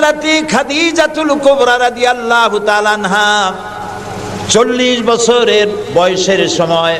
হযরতে খাদিজাতুল কুবরা রাদিয়াল্লাহু তাআলা আনহা 40 বছরের বয়সের সময়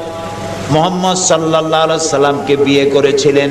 মুহাম্মদ সাল্লাল্লাহু আলাইহি সাল্লামকে বিয়ে করেছিলেন।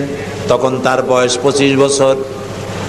তখন তার বয়স 25 বছর।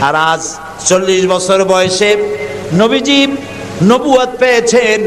আর আজ 40 বছর বয়সে নবীজি নবুয়ত পেয়েছেন।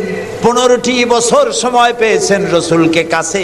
15টি বছর সময় পেয়েছেন রাসূলকে কাছে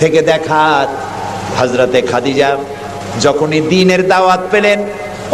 থেকে দেখার। হযরতে খাদিজা যখনই দ্বীনের দাওয়াত পেলেন,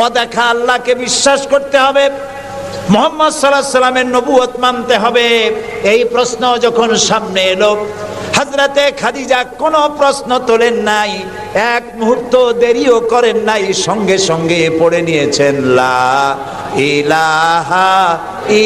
ও দেখা আল্লাহকে বিশ্বাস করতে হবে, মুহাম্মদ সাল্লাল্লাহু আলাইহি সাল্লামের নবুয়ত মানতে হবে, এই প্রশ্ন যখন সামনে এলো, হযরতে খাদিজা কোনো প্রশ্ন তোলেন নাই, এক মুহূর্ত দেরিও করেন নাই, সঙ্গে সঙ্গে পড়ে নিয়েছেন লা ইলাহা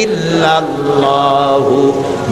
ইল্লাল্লাহু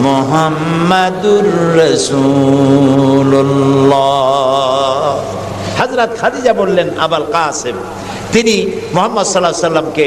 মুহাম্মাদুর রাসূলুল্লাহ। হযরত খাদিজা বললেন আবুল কাসেম। তিনি মুহাম্মদ সাল্লাল্লাহু আলাইহি সাল্লামকে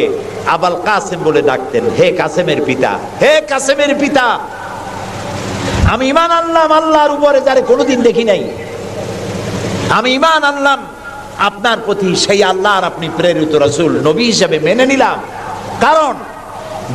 আবুল কাসেম বলে ডাকতেন, হে কাসেমের পিতা, হে কাসেমের পিতা। আমি ঈমান আনলাম আল্লাহর উপরে যারে কোনোদিন দেখি নাই, আমি ঈমান আনলাম আপনার প্রতি, সেই আল্লাহর আপনি প্রেরিত রাসূল, নবী হিসেবে মেনে নিলাম। কারণ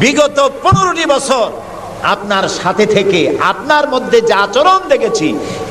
বিগত 15টি বছর আপনার সাথে থেকে আপনার মধ্যে যে আচরণ দেখেছি,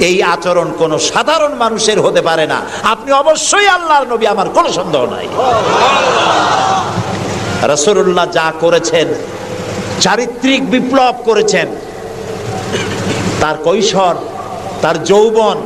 এই আচরণ কোনো সাধারণ মানুষের হতে পারে না। আপনি অবশ্যই আল্লাহর নবী, আমার কোনো সন্দেহ নাই। রাসূলুল্লাহ যা করেছেন, চারিত্রিক বিপ্লব করেছেন। তার কৈশোর, তার যৌবন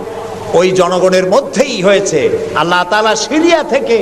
ওই জনগণের মধ্যেই হয়েছে। আল্লাহ তাআলা সিরিয়া থেকে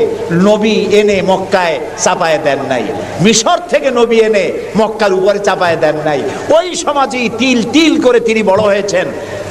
নবী এনে মক্কায় চাপায় দেন নাই, মিশর থেকে নবী এনে মক্কার উপরে চাপায় দেন নাই। ওই সমাজেই তিল তিল করে তিনি বড় হয়েছেন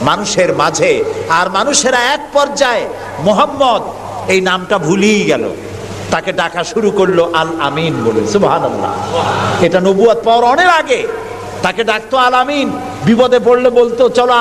মানুষের মাঝে। আর মানুষেরা এক পর্যায়ে মুহাম্মদ এই নামটা ভুলেই গেল, তাকে ডাকা শুরু করলো আল আমিন বলে। সুবহানাল্লাহ। এটা নবুয়ত পাওয়ার অনেক আগে তাকে ডাকতো আল আমিন। বিপদে পড়লে বলতো চলো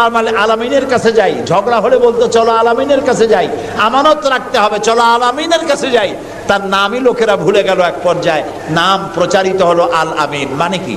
আল আমিনের কাছে যাই, ঝগড়া হলে বলতো চলো আল আমিনের কাছে যাই, আমানত রাখতে হবে চলো আল আমিনের কাছে যাই। তার নামই লোকেরা ভুলে গেল। এক পর্যায়ে নাম প্রচারিত হলো আল আমিন, মানে কি?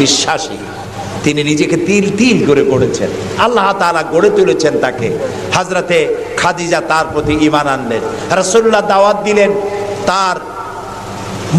বিশ্বাসী। তিনি নিজেকে তিল তিল করে গড়েছেন, আল্লাহ তাআলা গড়ে তুলেছেন তাকে। হযরতে খাদিজা তার প্রতি ঈমান আনলেন। রাসূলুল্লাহ দাওয়াত দিলেন তার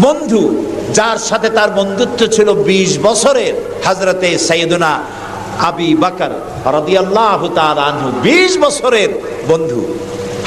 বন্ধু, যার সাথে তার বন্ধুত্ব ছিল 20 বছরের, হযরতে সাইয়েদুনা আবু বকর রাদিয়াল্লাহু তাআলা আনহু, 20 বছরের বন্ধু।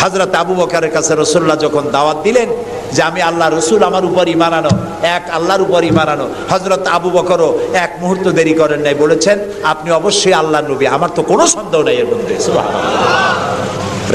হযরত আবু বকরের কাছে রাসূলুল্লাহ যখন দাওয়াত দিলেন যে আমি আল্লাহ রাসূল, আমার উপর ঈমান আনো, এক আল্লাহর উপর ঈমান আনো, হযরত আবু বকরও এক মুহূর্ত দেরি করেন নাই, বলেছেন আপনি অবশ্যই আল্লাহর নবী, আমার তো কোনো সন্দেহ নাই এর মধ্যে। সুবহানাল্লাহ।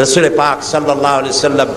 রাসূল পাক সাল্লাল্লাহু আলাইহি সাল্লাম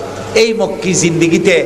এই মক্কি জিন্দেগিতে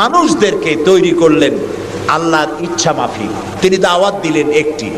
মানুষদেরকে তৈরি করলেন আল্লাহর ইচ্ছা মাফিক। তিনি দাওয়াত দিলেন একটি,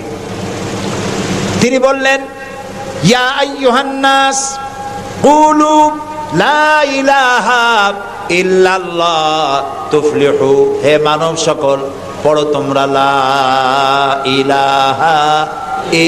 তিনি বললেন ইয়া আইয়ুহান নাস কুলু লা ইলাহা ইল্লাল্লাহ তুফলিহু। হে মানব সকল, পড়ো তোমরা লা ইলাহা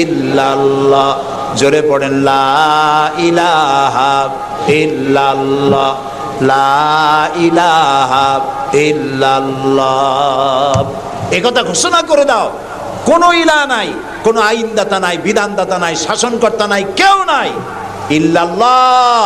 ইল্লাল্লাহ। জোরে পড়েন লা ইলাহা ইল্লাল্লাহ, লা ইলাহা ইল্লাল্লাহ। একথা ঘোষণা করে দাও, কোনো ইলাহ নাই, কোনো আইনদাতা নাই, বিধানদাতা নাই, শাসনকর্তা নাই, কেউ নাই ইল্লাল্লাহ,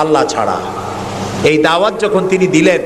আল্লাহ ছাড়া। এই দাওয়াত যখন তিনি দিলেন,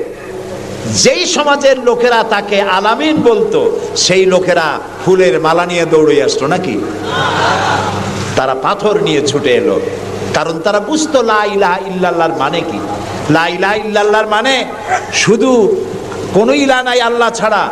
যেই সমাজের লোকেরা তাকে আলামিন বলতো, সেই লোকেরা ফুলের মালা নিয়ে দৌড়ে আসতো নাকি? তারা পাথর নিয়ে ছুটে এলো, কারণ তারা বুঝতো লা ইলাহা ইল্লাল্লাহর মানে কি। লা ইলাহা ইল্লাল্লাহর মানে শুধু কোনো ইলাহ নাই আল্লাহ ছাড়া,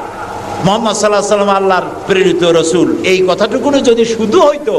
মুহাম্মদ সাল্লাল্লাহু আলাইহি ওয়াসাল্লাম আল্লাহর প্রেরিত রাসূল, এই কথাটুকুনো যদি শুধু হইতো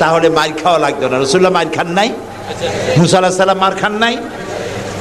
তাহলে মার খাওয়া লাগতো না। রাসূলুল্লাহ মার খান নাই, মুসা আলাইহিস সালাম মার খান নাই,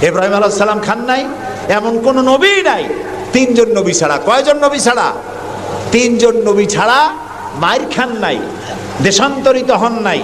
ইব্রাহিম আলাইহিস সালাম খান নাই, এমন কোন নবী নাই। 3 জন নবী ছাড়া, কয়জন নবী ছাড়া? 3 জন নবী ছাড়া মার খান নাই, দেশান্তরিত হন নাই,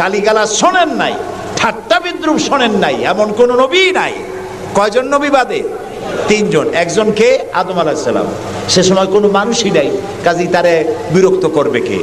গালিগালাজ শোনেন নাই, ঠাট্টা বিদ্রুপ শোনেন নাই, এমন কোন নবী নাই। কয়জন নবী বাদে? 3 জন। একজন কে? আদম আলাইহিস সালাম। সে সময় কোনো মানুষই নাই, কাজেই তারে বিরক্ত করবে কে?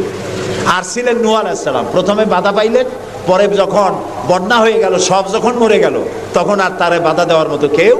আর ছিলেন নূহ আলাইহিস সালাম। প্রথমে বাধা পাইলেন, পরে যখন বন্যা হয়ে গেল, সব যখন মরে গেল, তখন আর তারে বাধা দেওয়ার মতো কেউ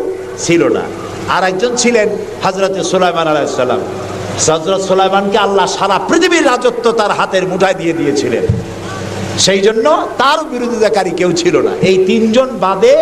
ছিল না। আর একজন ছিলেন হযরতে সুলাইমান আলাইহিস সালাম। হযরত সুলাইমানকে আল্লাহ সারা পৃথিবীর রাজত্ব তার হাতের মুঠায় দিয়ে দিয়েছিলেন, সেই জন্য তার বিরোধিতাকারী কেউ ছিল না। এই 3 জন বাদে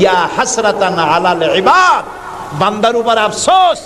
ইয়া হাসরাতান আলাল ইবাদ, বান্দার উপর আফসোস,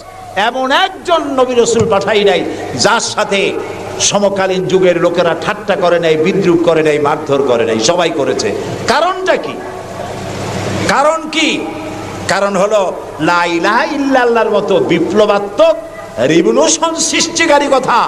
এমন একজন নবী রাসূল পাঠাই নাই যার সাথে সমকালীন যুগের লোকেরা ঠাট্টা করে নাই, বিদ্রুপ করে নাই, মারধর করে নাই। সবাই করেছে। কারণটা কি? কারণ কি? কারণ হলো লা ইলাহা ইল্লাল্লাহর মতো বিপ্লবাত্মক রিভলিউশন সৃষ্টিকারী কথা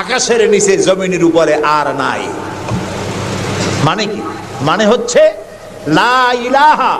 আকাশের নিচে জমিনের উপরে আর নাই। মানে কি? মানে হচ্ছে লা ইলাহা,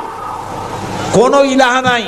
কোনো ইলাহা নাই,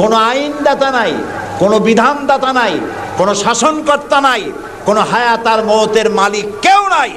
কোনো আইনদাতা নাই, কোনো বিধানদাতা নাই, কোনো শাসনকর্তা নাই, কোনো হায়াত আর মওতের মালিক কেউ নাই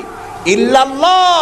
ইল্লাল্লাহ,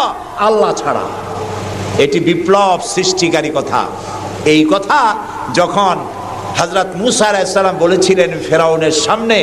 আল্লাহ ছাড়া। এটি বিপ্লব সৃষ্টিকারী কথা। এই কথা যখন হযরত মুসা আলাইহিস সালাম বলেছিলেন ফেরাউনের সামনে,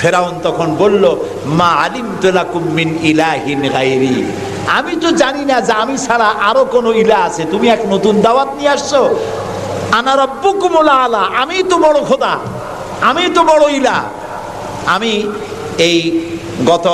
ফেরাউন তখন বলল, মা আলিমতু লাকুম মিন ইলাহিন গায়রি, আমি তো জানি না যে আমি ছাড়া আরো কোনো ইলাহ আছে, তুমি এক নতুন দাওয়াত নিয়ে আসছো। আনা রাব্বুকুমুল আলা, আমি তো বড় খোদা, আমি তো বড় ইলাহ। আমি এই গত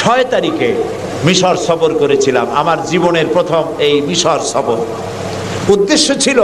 6 তারিখে মিশর সফর করেছিলাম, আমার জীবনের প্রথম এই মিশর সফর। উদ্দেশ্য ছিল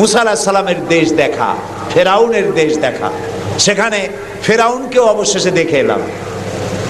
মুসা আলাইহিস সালামের দেশ দেখা, ফেরাউনের দেশ দেখা। সেখানে ফেরাউনকেও অবশেষে দেখে এলাম।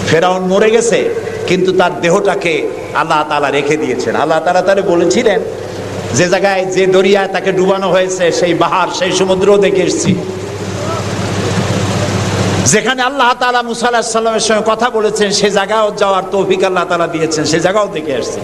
ফেরাউন মরে গেছে, কিন্তু তার দেহটাকে আল্লাহ তাআলা রেখে দিয়েছেন। আল্লাহ তাআলা তারে বলেছিলেন যে জায়গায়, যে দরিয়ায় তাকে ডুবানো হয়েছে, সেই বাহার, সেই সমুদ্র দেখে এসেছি। যেখানে আল্লাহ তাআলা মুসা আলাইহিস সালামের সঙ্গে কথা বলেছেন, সে জায়গাও যাওয়ার তৌফিক আল্লাহ তাআলা দিয়েছেন, সে জায়গাও দেখে আসছে।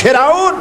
ফেরাউন,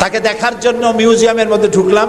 তাকে দেখার জন্য মিউজিয়ামের মধ্যে ঢুকলাম।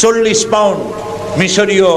40 পাউন্ড মিশরীয়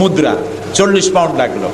মুদ্রা, 40 পাউন্ড লাগলো।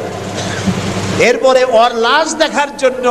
এরপরে ওর লাশ দেখার জন্য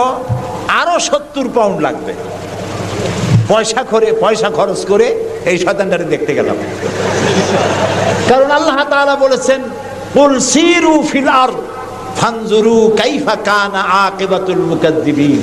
আরো 70 পাউন্ড লাগবে। পয়সা খরচ করে এই শয়তানটারে দেখতে গেলাম। কারণ আল্লাহ তাআলা বলেছেন, কুল সিরু ফিল আরদ ফানজুরু কাইফা কানা আকিবাতুল মুকাদ্দিবিন,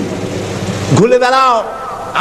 ঘুরে বেড়াও,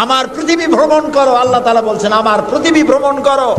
আমার পৃথিবী ভ্রমণ করো। আল্লাহ তাআলা বলছেন, আমার পৃথিবী ভ্রমণ করো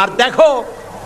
আর দেখো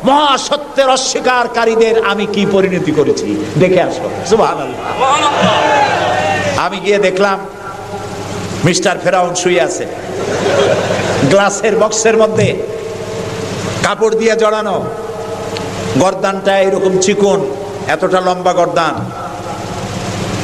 মহাসত্যের অস্বীকারীদের আমি কি পরিণতি করেছি, দেখে আসো। সুবহানাল্লাহ। আমি গিয়ে দেখলাম মিস্টার ফেরাউন শুয়ে আছে, গ্লাসের বক্সের মধ্যে কাপড় দিয়ে জড়ানো, গর্দানটা এরকম চিকন, এতটা লম্বা গর্দান,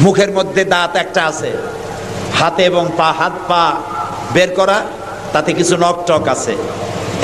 মুখের মধ্যে দাঁত একটা আছে, হাতে এবং পা, হাত পা বের করা, তাতে কিছু নখ টক আছে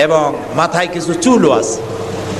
এবং মাথায় কিছু চুলও আছে।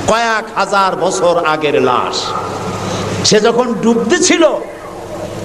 কয়েক হাজার বছর আগের লাশ। সে যখন ডুবতে ছিল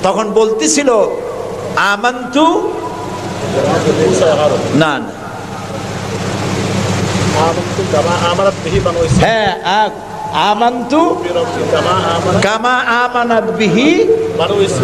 তখন বলতেছিল, আমান্তু, না না, হ্যাঁ, আমান্তু কামা আমানাত বিহি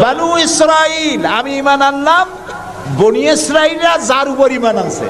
বানু ইসরাইল, আমি ঈমান আনলাম বনি ইসরাইলরা যার উপর ঈমান আনছে,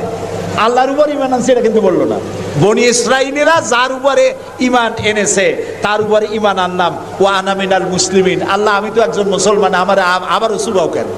আল্লাহর উপর ঈমান আনছে এটা কিন্তু বললো না। বনি ইসরাইলরা যার উপরে ঈমান এনেছে তার উপরে ঈমান আনলাম। ও আনা মিনাল মুসলিমিন, আল্লাহ আমি তো একজন মুসলমান, আমার আবারও সুবাও কেন?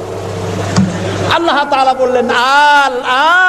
আল্লাহ তাআলা বললেন, আল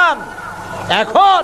আন, এখন,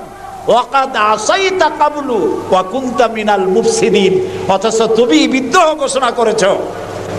ওয়াকাদ আসাইতা কাবলু ওয়া কুনতা মিনাল মুফসিদিন, অথচ তুমি বিদ্রোহ ঘোষণা করেছো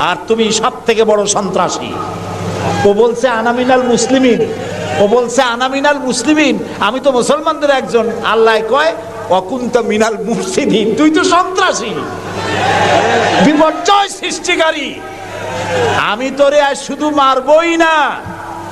আর তুমি সবথেকে বড় সন্ত্রাসী। ও বলছে আনা মিনাল মুসলিমিন, ও বলছে আনা মিনাল মুসলিমিন, আমি তো মুসলমানদের একজন। আল্লাহ কয় ওয়া কুনতা মিনাল মুফসিদিন, তুই তো সন্ত্রাসী, বিপর্যয় সৃষ্টিকারী। আমি তোরে আর শুধু মারবই না,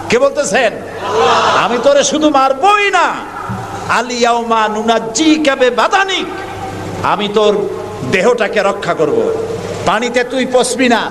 কে বলতেছেন? আমি তোরে শুধু মারবই না, আলিয়াউমা নুনাজ্জিকা বিবাদানিক, আমি তোর দেহটাকে রক্ষা করব। পানিতে তুই পচবি না,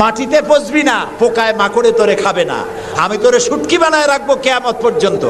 মাটিতে পচবি না, পোকায় মাকড়ে তোরে খাবে না, আমি তোরে শুটকি বানায় রাখবো কিয়ামত পর্যন্ত।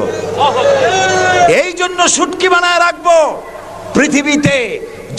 এই জন্য শুটকি বানায় রাখবো, পৃথিবীতে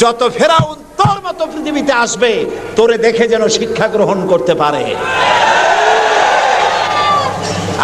যত ফেরাউন তোর মতো পৃথিবীতে আসবে, তোরে দেখে যেন শিক্ষা গ্রহণ করতে পারে।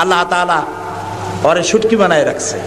আল্লাহ তাআলা ওরে শুটকি বানায় রাখছে।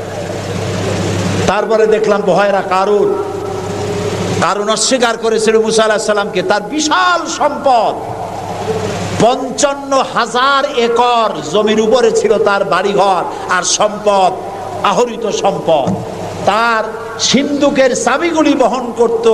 তারপরে দেখলাম বহায়রা কারুন, কারুন অস্বীকার করেছিল মুসা আলাইহিস সালামকে। তার বিশাল সম্পদ, 55,000 একর জমির উপরে ছিল তার বাড়িঘর আর সম্পদ, আহরিত সম্পদ। তার সিন্ধুকের চাবিগুলি বহন করত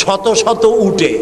শত শত উটে।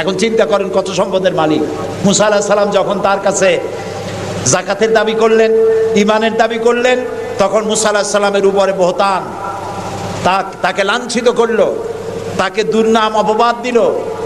এখন চিন্তা করেন কত সম্পদের মালিক। মুসা আলাইহিস সালাম যখন তার কাছে যাকাতের দাবি করলেন, ঈমানের দাবি করলেন, তখন মুসা আলাইহিস সালামের উপরে বহতান, তাকে লাঞ্ছিত করলো। তাকে দুর্নাম অপবাদ দিল।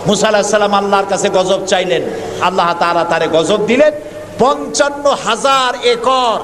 মুসা আলাইহিস সালাম আল্লাহর কাছে গজব চাইলেন, আল্লাহ তাআলা তারে গজব দিলেন। 55,000 একর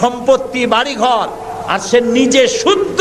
সম্পত্তি, বাড়িঘর, আর সে নিজে শুদ্ধ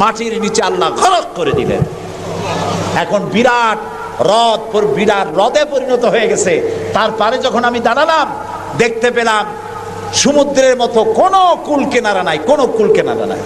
মাটির নিচে আল্লাহ গরক করে দিলেন। এখন বিরাট হ্রদে পরিণত হয়ে গেছে। তারপরে যখন আমি দাঁড়ালাম, দেখতে পেলাম সমুদ্রের মতো কোনো কুল কিনারা নাই, কোনো কুল কিনারা নাই।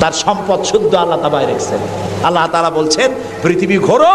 তার সম্পদ শুদ্ধ আল্লাহ তাআলা রেখেছেন। আল্লাহ তাআলা বলছেন, পৃথিবী ঘোরো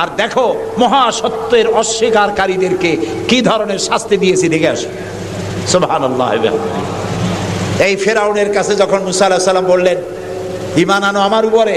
আর দেখো মহাসত্যের অস্বীকারীদেরকে কি ধরনের শাস্তি দিয়েছি, দেখে আসো। সুবহানাল্লাহ। এই ফেরাউনের কাছে যখন মুসা আলাইহিস সালাম বললেন, ঈমান আনো আমার উপরে,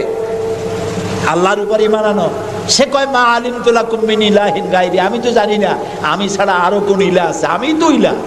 আল্লাহর উপর ঈমান আনো, সে কয়, মা আলিমতু লাকুম মিন ইলাহিন গায়রি, আমি তো জানি না আমি ছাড়া আরো কোন ইলাহ আছে, আমি তো ইলাহ।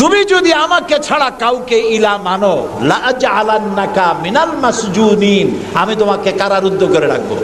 তুমি যদি আমাকে ছাড়া কাউকে ইলাহ মানো, লা আজআলান্নাকা মিনাল মাসজুনিন, আমি তোমাকে কারারুদ্ধ করে রাখবো।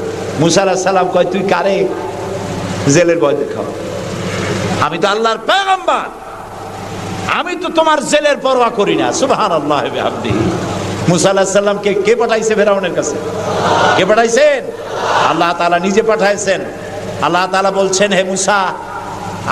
মুসা আলাইহিস সালাম কয়, তুই কারে জেলের ভয় দেখাও? আমি তো আল্লাহর পয়গম্বর, আমি তো তোমার জেলের পরোয়া করি না। সুবহানাল্লাহ ওয়া বিহামদিহি। মুসা আলাইহিস সালামকে কে পাঠাইছে ফেরাউনের কাছে? কে পাঠাইছেন? আল্লাহ তাআলা নিজে পাঠাইছেন। আল্লাহ তাআলা বলছেন, হে মুসা,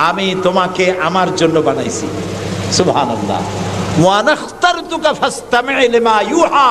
আমি তোমাকে আমার জন্য বানাইছি। সুবহানাল্লাহ। ওয়া নাখতারতুকা ফাসতামি' লিমা ইউহা।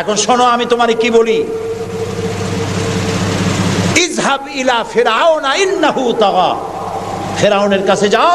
এখন শোনো আমি তোমারে কি বলি। ইযহাব ইলা ফিরআউনা ইন্নাহু তাগা। ফেরাউনের কাছে যাও,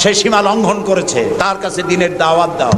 সে সীমা লঙ্ঘন করেছে, তার কাছে দ্বীনের দাওয়াত দাও।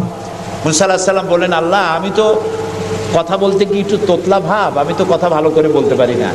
মুসা আলাইহিস সালাম বলেন, আল্লাহ, আমি তো কথা বলতে কি একটু তোতলা ভাব, আমি তো কথা ভালো করে বলতে পারি না।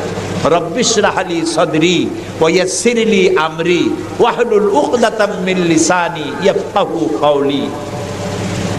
রব্বিশরাহ লি সাদরি ওয়া ইয়াসসির লি আমরি ওয়াহলুল উকদাতাম মিন লিসানি ইয়াফকাহু কাওলি।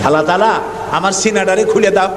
আল্লাহ তাআলা আমার সিনাটারে খুলে দাও,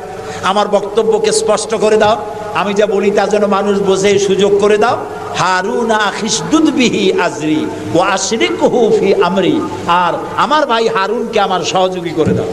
আমার বক্তব্যকে স্পষ্ট করে দাও, আমি যা বলি তা যেন মানুষ বোঝে সুযোগ করে দাও। হারুনা আখিসদুদ বিহি আজরি ওয়া আশরিকহু ফি আমরি, আর আমার ভাই হারুনকে আমার সহযোগী করে দাও।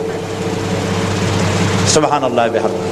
সুবহানাল্লাহ ওয়া বিহামদিহি।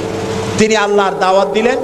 তিনি আল্লাহর দাওয়াত দিলেন।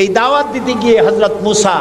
এই দাওয়াত দিতে গিয়ে হযরত মুসা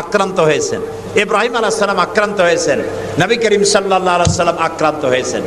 আক্রান্ত হয়েছেন, ইব্রাহিম আলাইহিস সালাম আক্রান্ত হয়েছেন, নবী করিম সাল্লাল্লাহু আলাইহি ওয়াসাল্লাম আক্রান্ত হয়েছেন।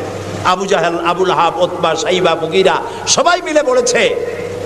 আবু জাহেল, আবু লাহাব, উতবা, শাইবা, মুগীরা সবাই মিলে বলেছে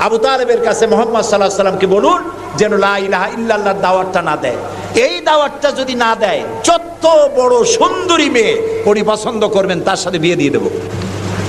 আবু তালেবের কাছে মুহাম্মদ সাল্লাল্লাহু আলাইহি ওয়াসাল্লামকে বলুন যেন লা ইলাহা ইল্লাল্লাহর দাওয়াতটা না দেয়। এই দাওয়াতটা যদি না দেয়, যত বড় সুন্দরী মেয়ে উনি পছন্দ করবেন তার সাথে বিয়ে দিয়ে দেব।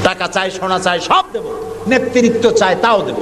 টাকা চাই, সোনা চাই, সব দেব। নেতৃত্ব চাই, তাও দেব।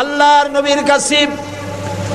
আল্লাহর নবীর কাছে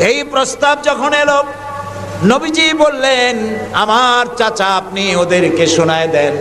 এই প্রস্তাব যখন এলো, নবীজি বললেন, আমার চাচা, আপনি ওদেরকে শোনায় দেন।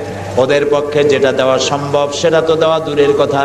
ওদের পক্ষে যেটা দেওয়া সম্ভব সেটা তো দেওয়া দূরের কথা,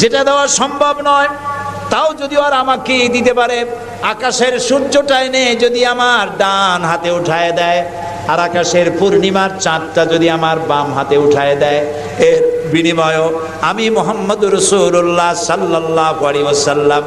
যেটা দেওয়া সম্ভব নয় তাও যদি ওরা আমাকে দিতে পারে, আকাশের সূর্যটা এনে যদি আমার ডান হাতে উঠায় দেয়, আর আকাশের পূর্ণিমার চাঁদটা যদি আমার বাম হাতে উঠায় দেয়, এর বিনিময়ে আমি মুহাম্মদুর রাসূলুল্লাহ সাল্লাল্লাহু আলাইহি ওয়াসাল্লাম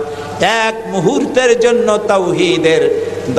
এক মুহূর্তের জন্য তাওহীদের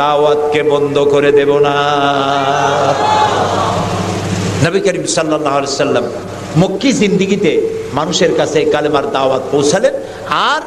দাওয়াতকে বন্ধ করে দেব না। নবী করিম সাল্লাল্লাহু আলাইহি ওয়াসাল্লাম মক্কি জিন্দেগিতে মানুষের কাছে কালেমার দাওয়াত পৌঁছালেন। আর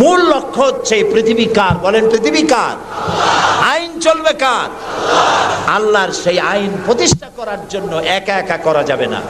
মূল লক্ষ্য হচ্ছে পৃথিবী কার? বলেন, পৃথিবী কার? আইন চলবে কার? আল্লাহর। সেই আইন প্রতিষ্ঠা করার জন্য একা একা করা যাবে না,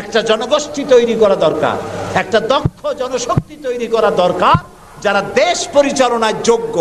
একটা জনগোষ্ঠী তৈরি করা দরকার, একটা দক্ষ জনশক্তি তৈরি করা দরকার, যারা দেশ পরিচালনার যোগ্য।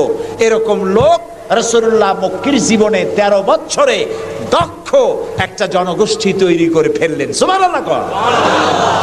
এরকম লোক রাসূলুল্লাহ মক্কির জীবনে 13 বছরে দক্ষ একটা জনগোষ্ঠী তৈরি করে ফেললেন। সুবহানাল্লাহ।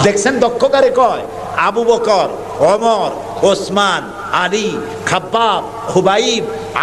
দেখছেন দক্ষ কারে কয়? আবু বকর, ওমর, ওসমান, আলী, খাব্বাব, খুবাইব,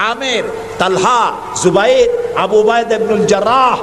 আমের, তালহা, জুবাইর, আবু উবাইদা ইবনুল জাররাহ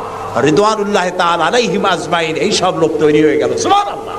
রিদওয়ানুল্লাহ তাআলা আলাইহিম আজমাইন। এই সব লোক তৈরি হয়ে গেল। সুবহানাল্লাহ।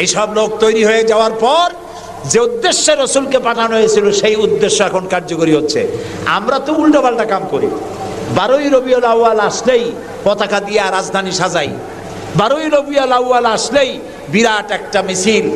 এই সব লোক তৈরি হয়ে যাওয়ার পর যে উদ্দেশ্যে রসুলকে পাঠানো হয়েছিল সেই উদ্দেশ্য এখন কার্যকরী হচ্ছে। আমরা তো উল্টোপাল্টা কাম করি। 12ই রবিউল আউয়াল আসলেই পতাকা দিয়ে রাজধানী সাজাই। 12ই রবিউল আউয়াল আসলেই বিরাট একটা মিছিল,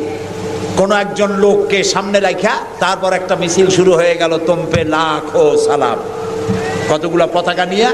কোনো একজন লোককে সামনে রাখা, তারপর একটা মিছিল শুরু হয়ে গেল। তোমপে লাখো সালাম, কতগুলা পতাকা নিয়ে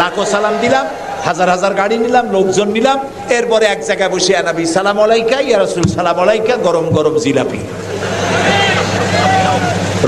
লাখো সালাম দিলাম, হাজার হাজার গাড়ি নিলাম, লোকজন নিলাম। এরপরে এক জায়গায় বসে নবী সালাম আলাইকা, ইয়া রাসূল সালাম আলাইকা, গরম গরম জিলাপি।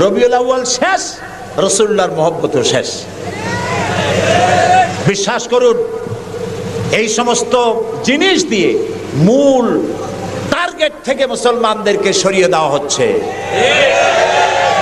রবিউল আউয়াল শেষ, রাসূলুল্লাহর মহব্বতও শেষ। বিশ্বাস করুন, এই সমস্ত জিনিস দিয়ে মূল টার্গেট টার্গেট থেকে মুসলমানদেরকে সরিয়ে দেওয়া হচ্ছে।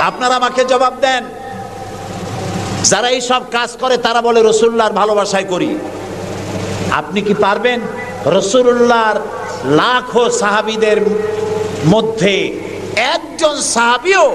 আপনারা আমাকে জবাব দেন, যারা এই সব কাজ করে তারা বলে রাসূলুল্লাহর ভালোবাসায় করি। আপনি কি পারবেন রাসূলুল্লাহর লাখো সাহাবীদের মধ্যে একজন সাহাবীও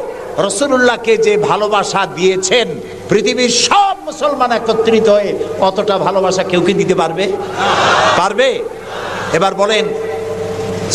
রাসূলুল্লাহকে যে ভালোবাসা দিয়েছেন, পৃথিবীর সব মুসলমান একত্রিত হয়ে অতটা ভালোবাসা কেউ কি দিতে পারবে? পারবে? এবার বলেন,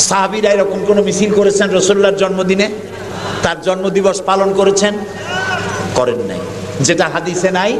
সাহাবীরা এরকম কোন মিছিল করেছেন রাসূলুল্লাহর জন্মদিনে? তার জন্মদিবস পালন করেছেন? করেন নাই। যেটা হাদিসে নাই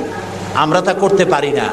আমরা তা করতে পারি না।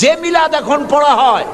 যে মিলাদ এখন পড়া হয়,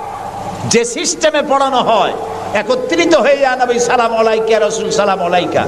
যে সিস্টেমে পড়ানো হয়, একত্রিত হয়ে ইয়া নবী সালাম আলাইকা, রাসূল সালাম আলাইকা,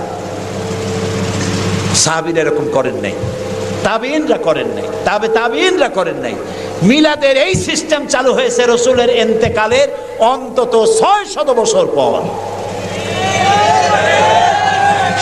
সাহাবীরা এরকম করেন নাই, তাবেঈনরা করেন নাই, তাবেঈনরা করেন নাই। মিলাদের এই সিস্টেম চালু হয়েছে রাসূলের ইন্তেকালের অন্তত 600 বছর পর।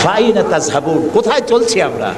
ফাইনা তাযহাবুন, কোথায় চলছি আমরা?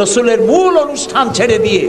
রাসূলের মূল অনুষ্ঠান ছেড়ে দিয়ে,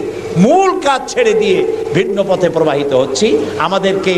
মূল কাজ ছেড়ে দিয়ে ভিন্ন পথে প্রবাহিত হচ্ছি। আমাদেরকে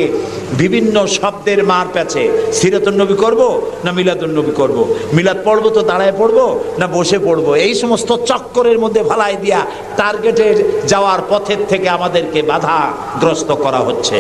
বিভিন্ন শব্দের মার প্যাচে সিরাতুন নবী করব না মিলাদুন নবী করব, মিলাদ পড়বো তো দাঁড়ায় পড়বো না বসে পড়বো, এই সমস্ত চক্করের মধ্যে ভালাই দিয়া টার্গেটে যাওয়ার পথের থেকে আমাদেরকে বাধাগ্রস্ত করা হচ্ছে।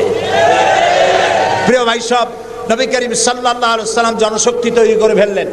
প্রিয় ভাই সব, নবী করিম সাল্লাল্লাহু আলাইহি ওয়াসাল্লাম জনশক্তি তৈরি করে ফেললেন,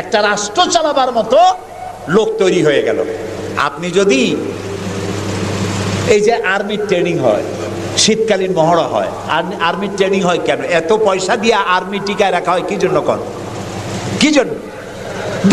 একটা রাষ্ট্র চালাবার মতো লোক তৈরি হয়ে গেল। আপনি যদি এই যে আর্মির ট্রেনিং হয়, শীতকালীন মহড়া হয়, আর্মির ট্রেনিং হয় কেন? এত পয়সা দিয়ে আর্মি টিকায় রাখা হয় কি জন্য? কি জন্য?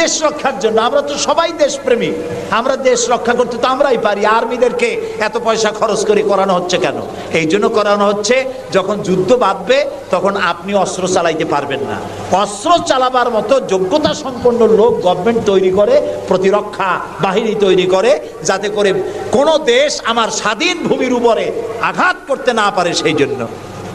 দেশ রক্ষার জন্য। আমরা তো সবাই দেশপ্রেমী, আমরা দেশ রক্ষা করতে তো আমরাই পারি। আর্মিদেরকে এত পয়সা খরচ করে করানো হচ্ছে কেন? এই জন্য করানো হচ্ছে, যখন যুদ্ধ বাঁধবে তখন আপনি অস্ত্র চালাইতে পারবেন না, অস্ত্র চালাবার মতো যোগ্যতা সম্পন্ন লোক গভর্নমেন্ট তৈরি করে, প্রতিরক্ষা বাহিনী তৈরি করে, যাতে করে কোনো দেশ আমার স্বাধীন ভূমির উপরে আঘাত করতে না পারে। সেই জন্য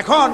এখন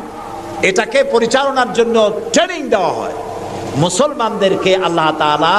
এটাকে পরিচালনার জন্য ট্রেনিং দেওয়া হয়। মুসলমানদেরকে আল্লাহ তাআলা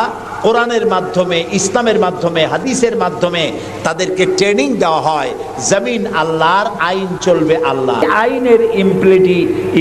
কোরআনের মাধ্যমে, ইসলামের মাধ্যমে, হাদিসের মাধ্যমে তাদেরকে ট্রেনিং দেওয়া হয়। জমিন আল্লাহর, আইন চলবে আল্লাহ। আইনের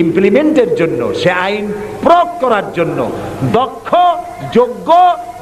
ইমপ্লিমেন্টের জন্য, সে আইন প্রয়োগ করার জন্য দক্ষ যোগ্য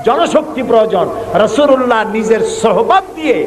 জনশক্তি প্রয়োজন। রাসূলুল্লাহ নিজের সোহবত দিয়ে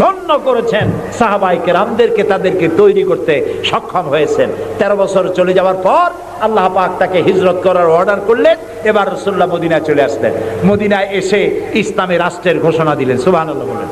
ধন্য করেছেন সাহাবায়ে কেরামদেরকে, তাদেরকে তৈরি করতে সক্ষম হয়েছেন। 13 বছর চলে যাওয়ার পর আল্লাহ পাক তাকে হিজরত করার অর্ডার করলেন। এবার রাসূলুল্লাহ মদিনায় চলে আসলেন। মদিনায় এসে ইসলামী রাষ্ট্রের ঘোষণা দিলেন। সুবহানাল্লাহ বলেন।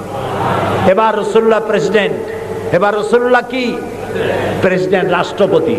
এবার রাসূলুল্লাহ প্রেসিডেন্ট, এবার রাসূলুল্লাহ কি প্রেসিডেন্ট, রাষ্ট্রপতি।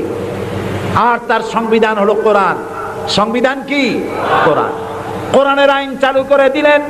আর তার সংবিধান হলো কোরআন। সংবিধান কি? কোরআন। কোরআনের আইন চালু করে দিলেন।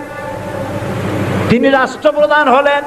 তিনি রাষ্ট্রপ্রধান হলেন।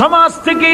সমাজ থেকে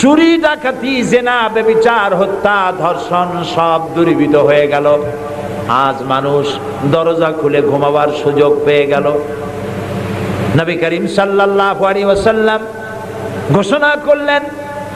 চুরি ডাকাতি জেনা ব্যভিচার হত্যা ধর্ষণ সব দূরীভূত হয়ে গেল। আজ মানুষ দরজা খুলে ঘুমাবার সুযোগ পেয়ে গেল। নবী করিম সাল্লাল্লাহু আলাইহি ওয়াসাল্লাম ঘোষণা করলেন,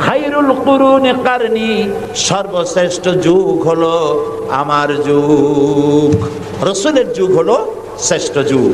খায়রুল কুরুনি কারনি, সর্বশ্রেষ্ঠ যুগ হলো আমার যুগ। রাসূলের যুগ হলো শ্রেষ্ঠ যুগ।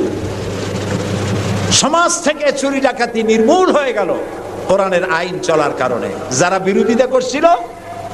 সমাজ থেকে চুরি ডাকাতি নির্মূল হয়ে গেল কোরআনের আইন চলার কারণে। যারা বিরোধিতা করছিল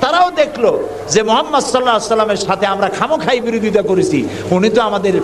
তারাও দেখলো যে মুহাম্মদ সাল্লাল্লাহু আলাইহি ওয়াসাল্লামের সাথে আমরা খামোখাই বিরোধিতা করেছি, উনি তো আমাদের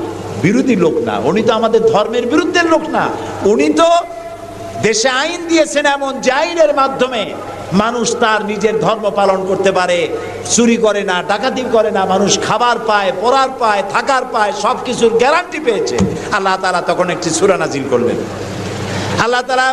বিরোধী লোক না, উনি তো আমাদের ধর্মের বিরুদ্ধের লোক না, উনি তো দেশে আইন দিয়েছেন এমন যে আইনের মাধ্যমে মানুষ তার নিজের ধর্ম পালন করতে পারে, চুরি করে না, ডাকাতি করে না, মানুষ খাবার পায়, পড়ার পায়, থাকার পায়, সবকিছুর গ্যারান্টি পেয়েছে। আল্লাহ তাআলা তখন একটি সূরা নাজিল করলেন। আল্লাহ তাআলা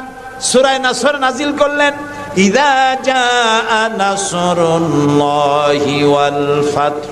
সূরা নাসর নাজিল করলেন, ইযা জাআ নাসরুল্লাহি ওয়াল ফাতহ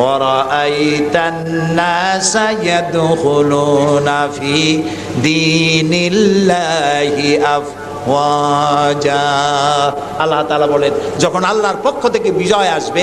ওয়া রাআইতান নাসা ইয়াদখুলুনা ফি দীনিল্লাহি আফওয়াজা। আল্লাহ তাআলা বলেন, যখন আল্লাহর পক্ষ থেকে বিজয় আসবে,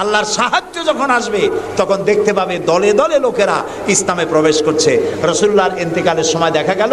আল্লাহর সাহায্য যখন আসবে, তখন দেখতে পাবে দলে দলে লোকেরা ইসলামে প্রবেশ করছে। রাসূলুল্লাহর ইন্তেকালের সময় দেখা গেল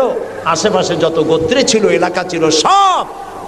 আশেপাশে যত গোত্রে ছিল, এলাকা ছিল, সব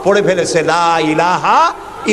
পড়ে ফেলেছে লা ইলাহা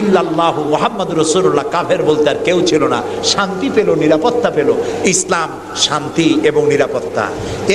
ইল্লাল্লাহু মুহাম্মাদুর রাসূলুল্লাহ। কাফের বলতে আর কেউ ছিল না। শান্তি পেল, নিরাপত্তা পেল। ইসলাম শান্তি এবং নিরাপত্তা।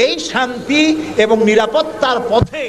এই শান্তি এবং নিরাপত্তার পথে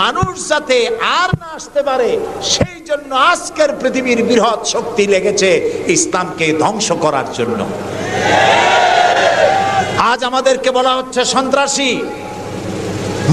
মানুষ যাতে আর না আসতে পারে, সেই জন্য আজকের পৃথিবীর বৃহৎ শক্তি লেগেছে ইসলামকে ধ্বংস করার জন্য। আজ আমাদেরকে বলা হচ্ছে সন্ত্রাসী,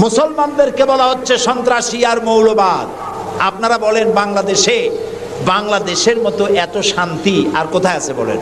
মুসলমানদেরকে বলা হচ্ছে সন্ত্রাসী আর মৌলবাদ। আপনারা বলেন বাংলাদেশের মতো এত শান্তি আর কোথায় আছে বলেন?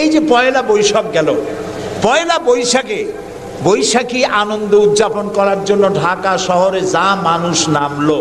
এই যে পয়লা বৈশাখ গেল, পয়লা বৈশাখী আনন্দ উদযাপন করার জন্য ঢাকা শহরে যা মানুষ নামলো,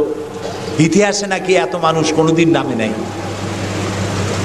ইতিহাসে নাকি এত মানুষ কোনোদিন নামে নাই।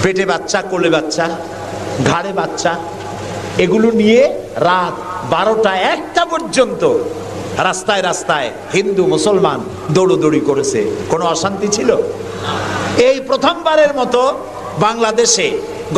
পেটে বাচ্চা, কোলে বাচ্চা, ঘাড়ে বাচ্চা, এগুলো নিয়ে রাত 12টা 1টা পর্যন্ত রাস্তায় রাস্তায় হিন্দু মুসলমান দৌড়োদৌড়ি করেছে। কোনো অশান্তি ছিল? এই প্রথমবারের মতো বাংলাদেশে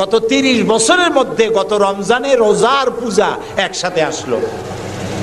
গত 30 বছরের মধ্যে গত রমজানে রোজার পূজা একসাথে আসলো,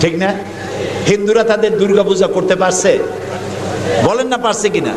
ঠিক না? হিন্দুরা তাদের দুর্গা পূজা করতে পারছে? বলেন না পারছে কিনা?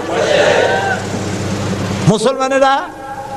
মুসলমানেরা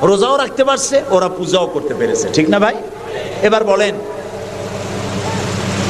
রোজাও রাখতে পারছে, ওরা পূজাও করতে পেরেছে, ঠিক না ভাই? এবার বলেন,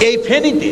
এই ফেনীতে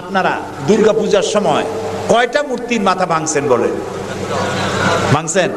আপনারা দুর্গা পূজার সময় কয়টা মূর্তির মাথা ভাঙছেন বলেন? ভাঙছেন?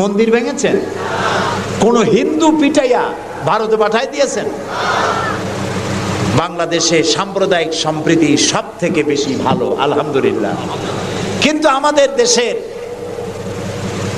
মন্দির ভেঙেছেন? কোন হিন্দু পিটাইয়া ভারতে পাঠাই দিয়েছেন? বাংলাদেশে সাম্প্রদায়িক সম্প্রীতি সব থেকে বেশি ভালো, আলহামদুলিল্লাহ। কিন্তু আমাদের দেশের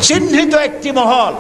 চিহ্নিত একটি মহল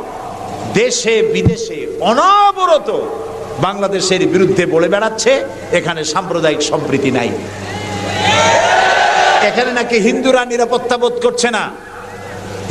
দেশে বিদেশে অনবরত বাংলাদেশের বিরুদ্ধে বলে বেড়াচ্ছে এখানে সাম্প্রদায়িক সম্প্রীতি নাই, এখানে নাকি হিন্দুরা নিরাপত্তা বোধ করছে না,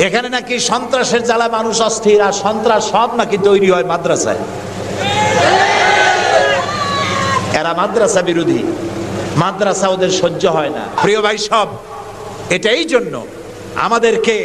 এখানে নাকি সন্ত্রাসের জ্বালা মানুষ অস্থির, আর সন্ত্রাস সব নাকি তৈরি হয় মাদ্রাসায়। এরা মাদ্রাসা বিরোধী, মাদ্রাসা ওদের সহ্য হয় না। প্রিয় ভাই সব, এটাই জন্য আমাদেরকে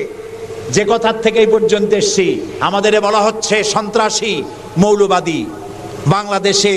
যে কথার থেকে এই পর্যন্ত এসছি, আমাদের বলা হচ্ছে সন্ত্রাসী মৌলবাদী। বাংলাদেশে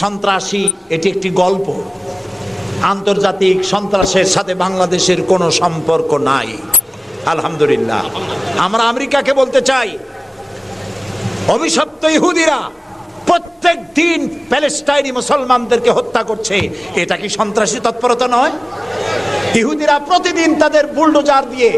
সন্ত্রাসী এটি একটি গল্প, আন্তর্জাতিক সন্ত্রাসের সাথে বাংলাদেশের কোনো সম্পর্ক নাই, আলহামদুলিল্লাহ। আমরা আমেরিকাকে বলতে চাই, অভিশপ্ত ইহুদিরা প্রত্যেক দিন প্যালেস্টাইনি মুসলমানদেরকে হত্যা করছে, এটা কি সন্ত্রাসী তৎপরতা নয়? ইহুদিরা প্রতিদিন তাদের বুলডোজার দিয়ে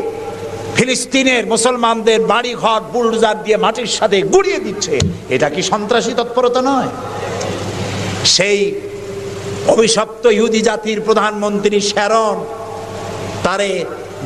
ফিলিস্তিনের মুসলমানদের বাড়ি ঘর বুলডোজার দিয়ে মাটির সাথে গুড়িয়ে দিচ্ছে, এটা কি সন্ত্রাসী তৎপরতা নয়? সেই অভিশপ্ত ইহুদি জাতির প্রধানমন্ত্রী শ্যারন, তারে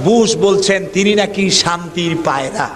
বুশ বলছেন তিনি নাকি শান্তির পায়রা।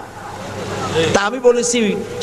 তা আমি বলেছি,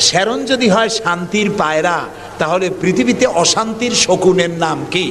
শ্যারন যদি হয় শান্তির পায়রা, তাহলে পৃথিবীতে অশান্তির শকুনের নাম কি?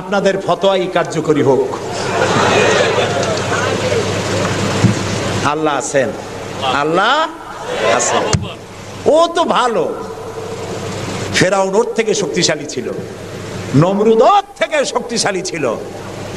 আপনাদের ফতোয়াই কার্যকরী হোক। আল্লাহ আছেন, আল্লাহ আছেন। ও তো ভালো, ফেরাউন ওর থেকে শক্তিশালী ছিল, নমরুদ ওর থেকে শক্তিশালী ছিল।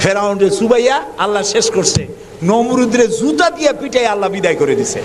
ফেরাউনরে চুবাইয়া আল্লাহ শেষ করছে, নমরুদরে জুতা দিয়ে পিটাই আল্লাহ বিদায় করে দিছে,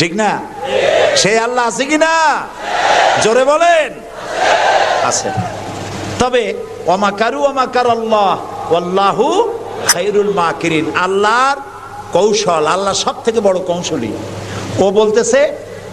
ঠিক না? সেই আল্লাহ আছে কিনা? জোরে বলেন, আছে। তবে ওয়ামাকারু ওয়ামাকারাল্লাহ ওয়াল্লাহু খায়রুল মাকিরিন। আল্লাহর কৌশল, আল্লাহ সব থেকে বড় কৌশলী। ও বলতেছে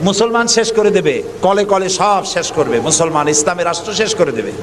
মুসলমান শেষ করে দেবে, কলে কলে সব শেষ করবে, মুসলমান ইসলামের রাষ্ট্র শেষ করে দেবে।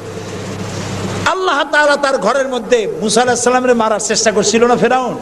আল্লাহ তাআলা তার ঘরের মধ্যে মুসা আলাইহিস সালামের মারার চেষ্টা করছিল না ফেরাউন?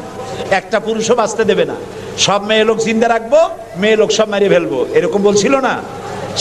একটা পুরুষও বাঁচতে দেবে না, সব মেয়ে লোক জিন্দা রাখবো, মেয়ে লোক সব মারিয়ে ফেলবো, এরকম বলছিল না?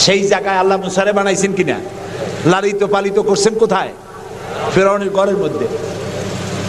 সেই জায়গায় আল্লাহ মুসারে বানাইছেন কিনা? লালিত পালিত করছেন কোথায়? ফেরাউনের ঘরের মধ্যে।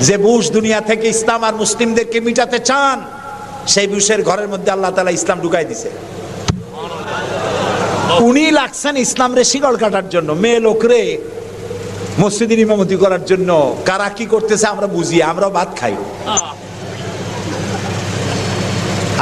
যে বুশ দুনিয়া থেকে ইসলাম আর মুসলিমদেরকে মিটাতে চান, সেই বুশের ঘরের মধ্যে আল্লাহ তাআলা ইসলাম ঢুকাই দিছে। উনি লাগছেন ইসলাম রে শিকল কাটার জন্য, মেয়ে লোকরে মসজিদের ইমামতি করার জন্য। কারা কি করতেছে আমরা বুঝি, আমরাও ভাত খাই।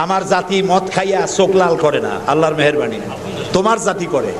আমার জাতি মদ খাইয়া চোখ লাল করে না, আল্লাহর মেহেরবানি। তোমার জাতি করে।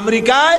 আমেরিকায়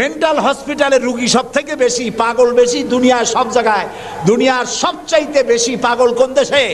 মেন্টাল হসপিটালের রুগী সব থেকে বেশি, পাগল বেশি দুনিয়ার সব জায়গায়। দুনিয়ার সবচাইতে বেশি পাগল কোন দেশে?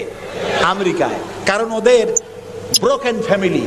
আমেরিকায়। কারণ ওদের ব্রোকেন ফ্যামিলি,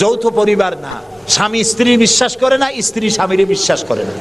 যৌথ পরিবার না, স্বামী স্ত্রী বিশ্বাস করে না, স্ত্রী স্বামীরে বিশ্বাস করে না,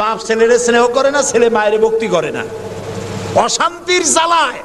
বাপ ছেলেরে স্নেহ করে না, ছেলে মায়ের ভক্তি করে না। অশান্তির জ্বালায়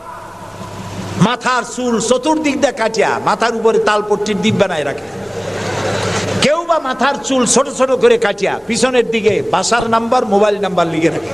মাথার চুল চতুর্দিক দিয়ে কাটিয়া মাথার উপরে তালপট্টির দ্বীপ বানায় রাখে। কেউ বা মাথার চুল ছোট ছোট করে কাটিয়া পিছনের দিকে বাসার নাম্বার, মোবাইল নাম্বার লিখে রাখে।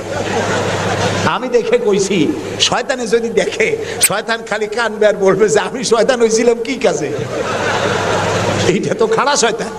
আমি দেখে কইছি, শয়তানে যদি দেখে, শয়তান খালি কানবে আর বলবে যে আমি শয়তান হয়েছিলাম কি কাজে। এইটা তো খাড়া শয়তান।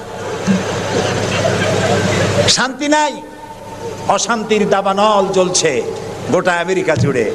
শান্তি নাই, অশান্তির দাবানল জ্বলছে গোটা আমেরিকা জুড়ে।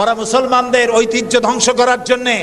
ওরা মুসলমানদের ঐতিহ্য ধ্বংস করার জন্যে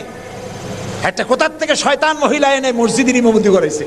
একটা কোথার থেকে শয়তান মহিলা এনে মসজিদের ইমামতি করেছে।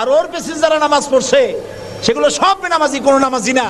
আর ওর পেছনে যারা নামাজ পড়ছে সেগুলো সব বেনামাজি, কোনো নামাজি না।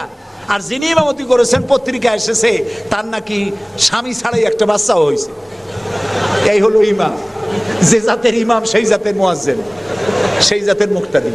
আর যিনি ইমামতি করেছেন পত্রিকা এসেছে তার নাকি স্বামী ছাড়াই একটা বাচ্চাও হয়েছে। এই হলো ইমাম। যে জাতের ইমাম সেই জাতের মুয়াজ্জিন, সেই জাতের মুক্তাদি।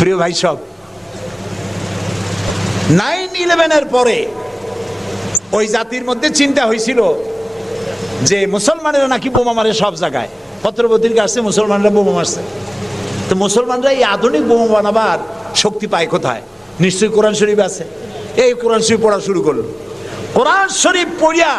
প্রিয় ভাই সব, 9/11 পরে ওই জাতির মধ্যে চিন্তা হয়েছিল যে মুসলমানেরা নাকি বোমা মারে সব জায়গায়। পত্রপত্রিকা আসছে মুসলমানরা বোমা মারছে। তো মুসলমানরা এই আধুনিক বোমা বানাবার শক্তি পায় কোথায়? নিশ্চয়ই কোরআন শরীফ আছে। এই কোরআন শরীফ পড়া শুরু করলো। কোরআন শরীফ পড়িয়া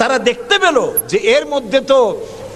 তারা দেখতে পেল যে এর মধ্যে তো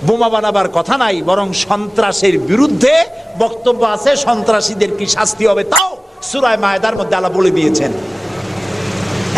বোমা বানাবার কথা নাই, বরং সন্ত্রাসের বিরুদ্ধে বক্তব্য আছে। সন্ত্রাসীদের কি শাস্তি হবে তাও সূরা মায়েদার মধ্যে আল্লাহ বলে দিয়েছেন।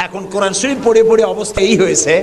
এখন কোরআন শরীফ পড়ে পড়ে অবস্থা এই হয়েছে,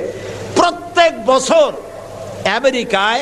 প্রত্যেক বছর আমেরিকায়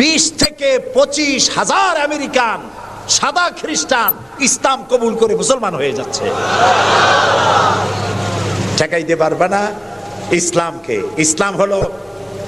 20 থেকে 25 হাজার আমেরিকান সাদা খ্রিস্টান ইসলাম কবুল করে মুসলমান হয়ে যাচ্ছে। ঠেকাইতে পারবে না ইসলামকে। ইসলাম হলো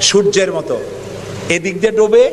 সূর্যের মতো, এদিক দিয়ে ডুবে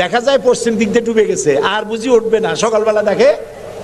দেখা যায় পশ্চিম দিক দিয়ে ডুবে গেছে, আর বুঝি উঠবে না। সকালবেলা দেখে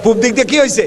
পূব দিক দিয়ে কি হয়েছে,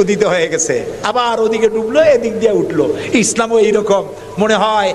উদিত হয়ে গেছে, আবার ওদিকে ডুবলো, এদিক দিয়ে উঠলো। ইসলামও এইরকম। মনে হয়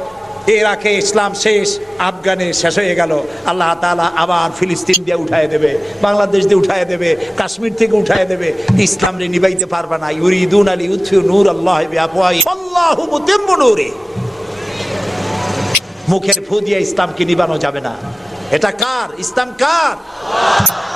ইরাকে ইসলাম শেষ, আফগানে শেষ হয়ে গেল, আল্লাহ তাআলা আবার ফিলিস্তিন দিয়ে উঠায় দেবে, বাংলাদেশ দিয়ে উঠায় দেবে, কাশ্মীর থেকে উঠায় দেবে। ইসলাম রে নিবাইতে পারবে না। ইউরিদুনা লিইউতফিউ নূরাল্লাহি বিআফওয়াহিহিম আল্লাহু মুতিম্মু নূরিহি। মুখের ফু দিয়ে ইসলামকে নিবানো যাবে না। এটা কার? ইসলাম কার?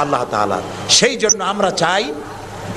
আল্লাহ তাআলা। সেই জন্য আমরা চাই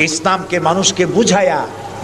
ইসলামকে মানুষকে বুঝায়া,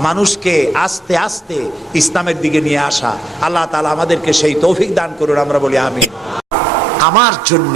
মানুষকে আস্তে আস্তে ইসলামের দিকে নিয়ে আসা। আল্লাহ তাআলা আমাদেরকে সেই তৌফিক দান করুন, আমরা বলি আমিন। আমার জন্য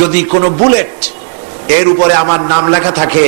যদি কোনো বুলেট এর উপরে আমার নাম লেখা থাকে,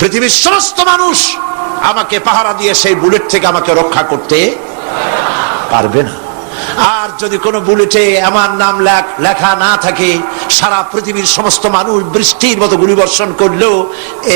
পৃথিবীর সমস্ত মানুষ আমাকে পাহারা দিয়ে সেই বুলেট থেকে আমাকে রক্ষা করতে পারবে না। আর যদি কোনো বুলেটে আমার নাম লেখা না থাকে, সারা পৃথিবীর সমস্ত মানুষ বৃষ্টির মতো গুলি বর্ষণ করলেও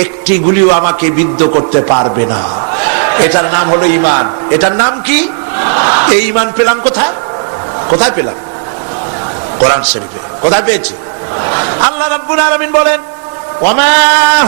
একটি গুলিও আমাকে বিদ্ধ করতে পারবে না। এটার নাম হলো ঈমান। এটার নাম কি? এই ঈমান পেলাম কোথায়? কোথায় পেলাম? কোরআন শরীফে। কোথায় পেয়েছি? আল্লাহ রাব্বুল আলামিন বলেন, ওয়ামা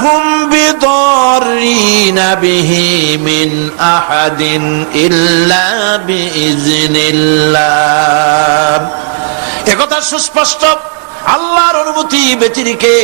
হুম বিদররিনা বিহি মিন আহাদিন ইল্লা বিইজনিল্লাহ। একথা সুস্পষ্ট, আল্লাহর অনুমতি ব্যতিরেকে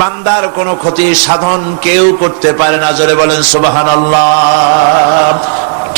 বান্দার কোনো ক্ষতি সাধন কেউ করতে পারে না। জোরে বলেন সুবহানাল্লাহ।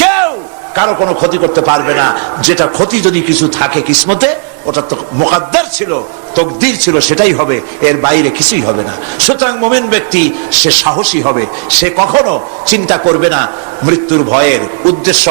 কেউ কারো কোনো ক্ষতি করতে পারবে না। যেটা ক্ষতি যদি কিছু থাকে কিসমতে, ওটা তো মুকদ্দার ছিল, তকদির ছিল, সেটাই হবে, এর বাইরে কিছুই হবে না। সুতরাং মুমিন ব্যক্তি সে সাহসী হবে। সে কখনো চিন্তা করবে না মৃত্যুর ভয়ের। উদ্দেশ্য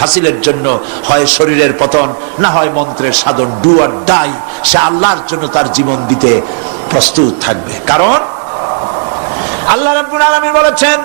হাসিলের জন্য হয় শরীরের পতন, না হয় মন্ত্রের সাধন। Do or die. সে আল্লাহর জন্য তার জীবন দিতে প্রস্তুত থাকবে। কারণ আল্লাহ রাব্বুল আলামিন বলেছেন,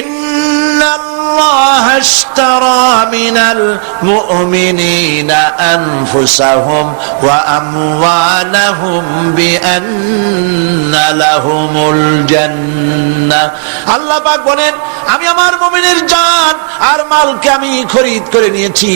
ইন্নাল্লাহা আশতারা মিনাল মুমিনিনা আনফুসাহুম ওয়া আমওয়ালাহুম বিআন্না লাহুমুল জান্নাহ। আল্লাহ পাক বলেন, আমি আমার মুমিনের জান আর মালকে আমি খরিদ করে নিয়েছি,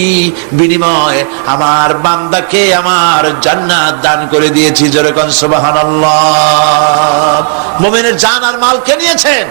বিনিময়ে আমার বান্দাকে আমার জান্নাত দান করে দিয়েছি। জোরে কোন সুবহানাল্লাহ। মুমিনের জান আর মালকে নিয়েছেন,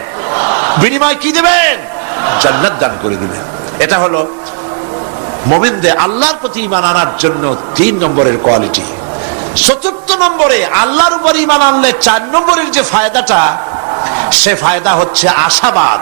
বিনিময় কি দিবেন? জান্নাত দান করে দিবেন। এটা হলো মুমিনদের আল্লাহর প্রতি ঈমান আনার জন্য 3 নম্বরের কোয়ালিটি। 4th নম্বরে আল্লাহর উপর ঈমান আনলে 4 নম্বরের যে ফায়দাটা, সে ফায়দা হচ্ছে আশাবাদ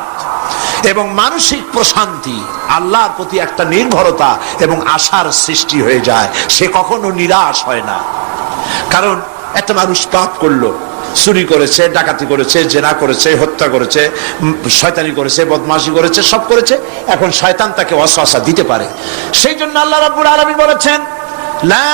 এবং মানসিক প্রশান্তি। আল্লাহর প্রতি একটা নির্ভরতা এবং আশার সৃষ্টি হয়ে যায়। সে কখনো নিরাশ হয় না। কারণ একটা মানুষ পাপ করলো, চুরি করেছে, ডাকাতি করেছে, জেনা করেছে, হত্যা করেছে, শয়তানি করেছে, বদমাশি করেছে, সব করেছে। এখন শয়তান তাকে ওয়াসওয়াসা দিতে পারে। সেই জন্য আল্লাহ রাব্বুল আলামিন বলেছেন, লা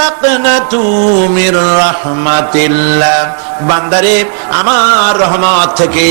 তাকনাতু মির রাহমাতিল্লাহ। বান্দারে, আমার রহমত থেকে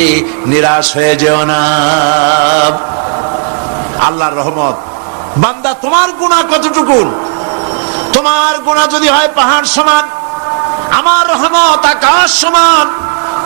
নিরাশ হয়ে যেও না। আল্লাহর রহমত। বান্দা তোমার গুনাহ কতটুকু? তোমার গুনাহ যদি হয় পাহাড় সমান, আমার রহমত আকাশ সমান।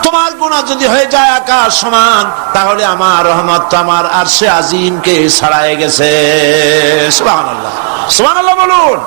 তোমার গুনাহ যদি হয়ে যায় আকাশ সমান, তাহলে আমার রহমত তো আমার আরশে আজিমকে ছাড়াই গেছে। সুবহানাল্লাহ, সুবহানাল্লাহ বলুন।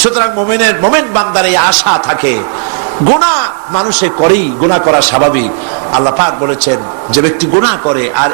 সুতরাং মুমিন বান্দার এই আশা থাকে। গুনাহ মানুষে করেই, গুনাহ করা স্বাভাবিক। আল্লাহ পাক বলেছেন যে ব্যক্তি গুনাহ করে আর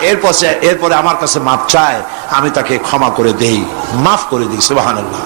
এরপরে আমার কাছে মাপ চায়, আমি তাকে ক্ষমা করে দেই, মাফ করে দিই। সুবহানাল্লাহ।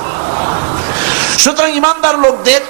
সুতরাং ইমানদার লোকদের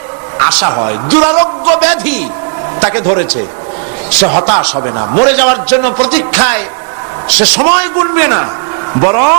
আশা হয়, দুরারোগ্য ব্যাধি তাকে ধরেছে, সে হতাশ হবে না, মরে যাওয়ার জন্য প্রতীক্ষায় সে সময় গুনবে না, বরং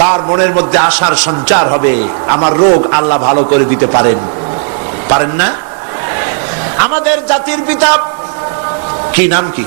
তার মনের মধ্যে আশার সঞ্চার হবে, আমার রোগ আল্লাহ ভালো করে দিতে পারেন না? আমাদের জাতির পিতা কি নাম কি?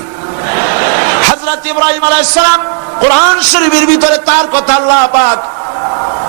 হযরত ইব্রাহিম আলাইহিস সালাম। কোরআন শরীফের ভিতরে তার কথা আল্লাহ পাক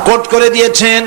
কোট করে দিয়েছেন।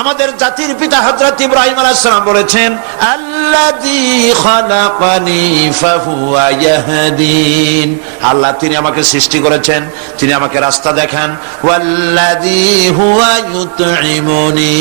আমাদের জাতির পিতা হযরত ইব্রাহিম আলাইহিস সালাম বলেছেন, আল্লাযী খালাকানি ফাহুয়া ইয়াহদিন। আল্লাহ তিনি আমাকে সৃষ্টি করেছেন, তিনি আমাকে রাস্তা দেখান। ওয়াল্লাযী হুয়া ইউতঈমুনি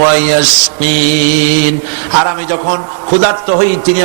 ওয়া ইয়াসকিন। আর আমি যখন ক্ষুধার্ত হই তিনি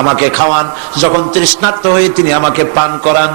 আমাকে খাওয়ান, যখন তৃষ্ণার্ত হই তিনি আমাকে পান করান।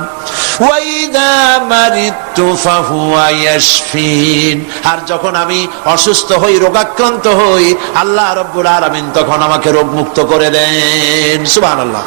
ওয়া ইযা মারিতু ফাহুয়া ইয়াশফিন। আর যখন আমি অসুস্থ হই, রোগাক্রান্ত হই, আল্লাহ রাব্বুল আলামিন তখন আমাকে রোগ মুক্ত করে দেন। সুবহানাল্লাহ।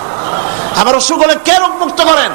আমার অসুখ হলে কে রোগ মুক্ত করেন?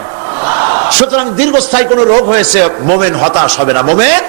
সুতরাং দীর্ঘস্থায়ী কোন রোগ হয়েছে, মুমিন হতাশ হবে না, মুমিন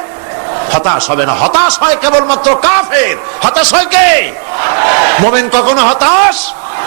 হতাশ হবে না। হতাশ হয় কেবলমাত্র কাফের। হতাশ হয় কে? মুমিন কখনো হতাশ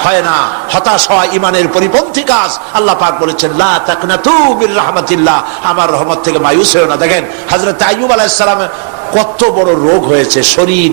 হয় না। হতাশ হওয়া ইমানের পরিপন্থী কাজ। আল্লাহ পাক বলেছেন, লা তাকনাতু মির রাহমাতিল্লাহ, আমার রহমত থেকে মায়ুস হয়ো না। দেখেন হযরত আইয়ুব আলাইহিস সালামের কত বড় রোগ হয়েছে, শরীর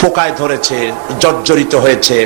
পোকায় ধরেছে, জর্জরিত হয়েছে,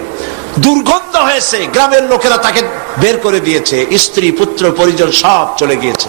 দুর্গন্ধ হয়েছে, গ্রামের লোকেরা তাকে বের করে দিয়েছে, স্ত্রী পুত্র পরিজন সব চলে গিয়েছে।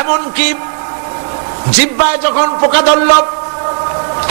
এমনকি জিহ্বায় যখন পোকা ধরল,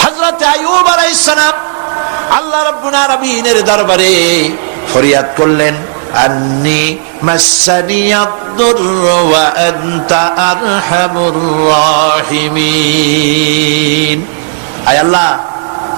হযরত আইয়ুব আলাইহিস সালাম আল্লাহ রাব্বুল আলামিনের দরবারে ফরিয়াদ করলেন, আন্নী মাসানিয়াদ-দুররু ওয়া আনতা আরহামুর রাহিমিন। আয় আল্লাহ,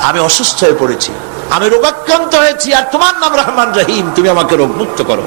আমি অসুস্থ হয়ে পড়েছি, আমি রোগাক্রান্ত হয়েছি, আর তোমার নাম রহমান রহিম, তুমি আমাকে রোগ মুক্ত করো।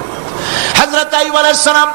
হযরত আইয়ুব আলাইহিস সালাম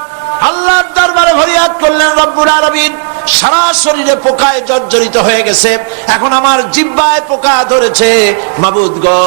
আল্লাহর দরবারে ফরিয়াদ করলেন, রব্বুল আলামিন সারা শরীরে পোকায় জর্জরিত হয়ে গেছে, এখন আমার জিহ্বায় পোকা ধরেছে, মাবুদ গো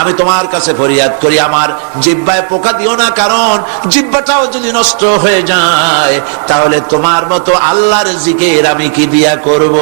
আমি তোমার কাছে ফরিয়াদ করি, আমার জিহ্বায় পোকা দিও না, কারণ জিহ্বাটাও যদি নষ্ট হয়ে যায় তাহলে তোমার মতো আল্লাহর জিকির আমি কি দিয়া করব।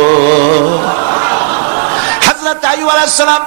হযরত আইয়ুব আলাইহিস সালাম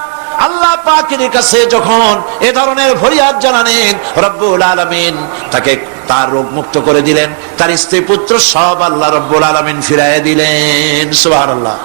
আল্লাহ পাকের কাছে যখন এ ধরনের ফরিয়াদ জানালেন, রব্বুল আলামিন তাকে তার রোগ মুক্ত করে দিলেন, তার স্ত্রী পুত্র সব আল্লাহ রব্বুল আলামিন ফিরাইয়া দিলেন। সুবহানাল্লাহ।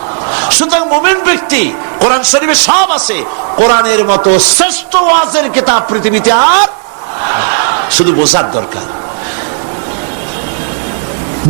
সুতরাং মুমিন ব্যক্তি, কোরআন শরীফে সব আছে, কোরআনের মতো শ্রেষ্ঠ ওয়াজের কিতাব পৃথিবীতে আর, শুধু বোঝার দরকার।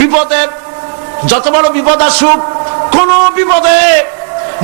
বিপদে, যত বড় বিপদ আসুক, কোন বিপদে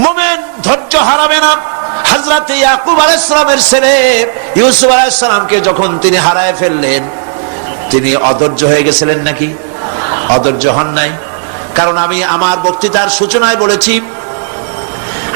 মুমিন ধৈর্য হারাবে না। হযরত ইয়াকুব আলাইহিস সালামের ছেলে ইউসুফ আলাইহিস সালামকে যখন তিনি হারায় ফেললেন, তিনি অধৈর্য হয়ে গেছিলেন নাকি? অধৈর্য হন নাই। কারণ আমি আমার বক্তৃতার সূচনায় বলেছি,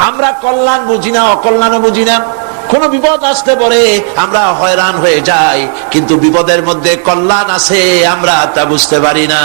আমরা কল্যাণ বুঝি না, অকল্যাণও বুঝি না। কোন বিপদ আসতে পরে আমরা হয়রান হয়ে যাই, কিন্তু বিপদের মধ্যে কল্যাণ আছে আমরা তা বুঝতে পারি না।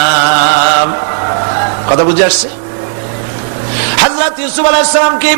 কথা বুঝে আসছে? হযরত ইউসুফ আলাইহিস সালামকে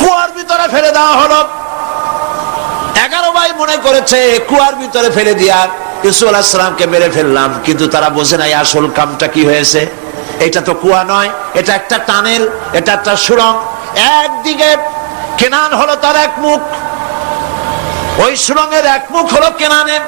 কুয়ার ভিতরে ফেলে দেওয়া হলো। 11 ভাই মনে করেছে কুয়ার ভিতরে ফেলে দিয়া ইউসুফ আলাইহিস সালামকে মেরে ফেললাম, কিন্তু তারা বোঝে নাই আসল কামটা কি হয়েছে। এটা তো কুয়া নয়, এটা একটা টানেল, এটা একটা সুড়ঙ্গ। একদিকে কেনান হলো তার এক মুখ, ওই সুড়ঙ্গের এক মুখ হলো কেনানের।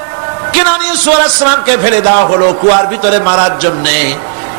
কেনান ইউসুফ আলাইহিস সালামকে ফেলে দেওয়া হলো কুয়ার ভিতরে মারার জন্যে,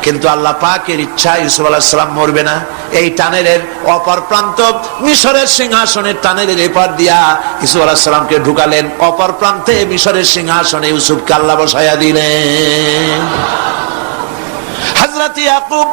কিন্তু আল্লাহ পাকের ইচ্ছা ইউসুফ আলাইহিস সালাম মরবে না। এই টানেলের অপর প্রান্ত মিশরের সিংহাসনের টানেলের এপার দিয়া ইউসুফ আলাইহিস সালামকে ঢুকালেন, অপর প্রান্তে মিশরের সিংহাসনে ইউসুফকে আল্লাহ বসায়া দিলেন। হযরত ইয়াকুব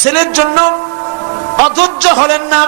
ছেলের জন্য অধৈর্য হলেন না।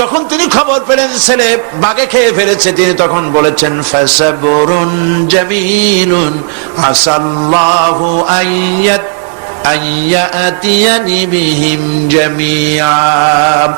যখন তিনি খবর পেলেন ছেলে বাগে খেয়ে ফেলেছে, তিনি তখন বলেছেন, ফাসাবরুন জামিলুন আসাল্লাহু আইয়াত أن يأتيني بهم جميعا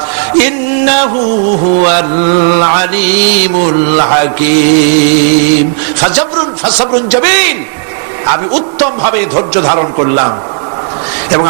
إنه هو العليم الحكيم فصبر جميل। আমি উত্তম ভাবে ধৈর্য ধারণ করলাম এবং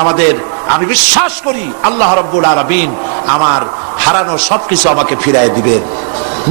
আমি বিশ্বাস করি আল্লাহ রাব্বুল আলামিন আমার হারানো সবকিছু আমাকে ফিরিয়ে দিবেন।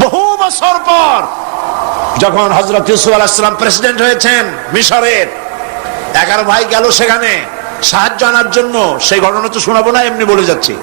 বহু বছর পর যখন হযরত ইউসুফ আলাইহিস সালাম প্রেসিডেন্ট হয়েছেন মিশরের, 11 ভাই গেল সেখানে সাহায্য আনার জন্য। সেই ঘটনা তো শোনাবো না, এমনি বলে যাচ্ছি।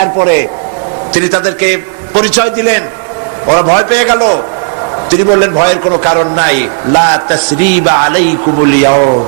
এরপরে তিনি তাদেরকে পরিচয় দিলেন, ওরা ভয় পেয়ে গেল। তিনি বললেন ভয়ের কোনো কারণ নাই, লা তাসরিবা আলাইকুমুল ইয়াউম,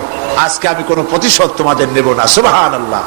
আজকে আমি কোনো প্রতিশোধ তোমাদের নেব না। সুবহানাল্লাহ।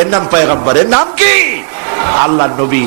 এর নাম পয়গম্বর, এর নাম কি? আল্লাহর নবী।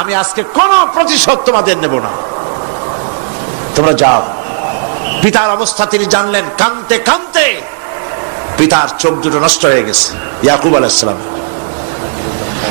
আমি আজকে কোনো প্রতিশোধ তোমাদের নেব না, তোমরা যাও। পিতার অবস্থা তিনি জানলেন, কাঁদতে কাঁদতে পিতার চোখ দুটো নষ্ট হয়ে গেছে। ইয়াকুব আলাইহিস সালাম,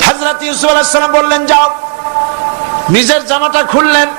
হযরত ইউসুফ আলাইহিস সালাম বললেন যাও। নিজের জামাটা খুললেন,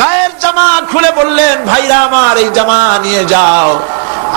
গায়ের জামা খুলে বললেন ভাইরা আমার এই জামা নিয়ে যাও,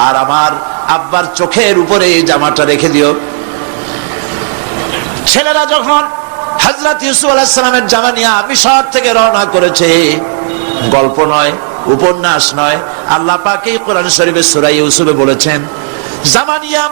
আর আমার আব্বার চোখের উপরে এই জামাটা রেখে দিও। ছেলেরা যখন হযরত ইউসুফ আলাইহিস সালামের জামা নিয়ে মিশর থেকে রওনা করেছে, গল্প নয়, উপন্যাস নয়, আল্লাহ পাক এই কোরআন শরীফে সূরা ইউসুফে বলেছেন জামানিয়া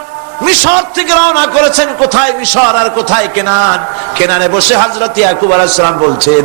মিশর থেকে রওনা করেছেন। কোথায় মিশর আর কোথায় কেনান? কেনানে বসে হযরত ইয়াকুব আলাইহিস সালাম বলছেন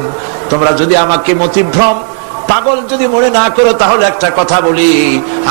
তোমরা যদি আমাকে মতিভ্রম পাগল যদি মনে না করো তাহলে একটা কথা বলি,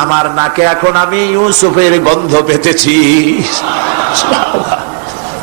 আমার নাকে এখন আমি ইউসুফের গন্ধ পেতেছি।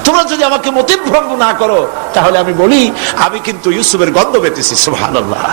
তোমরা যদি আমাকে মতিভ্রম না করো তাহলে আমি বলি আমি কিন্তু ইউসুফের গন্ধ পেতেছি। সুবহানাল্লাহ।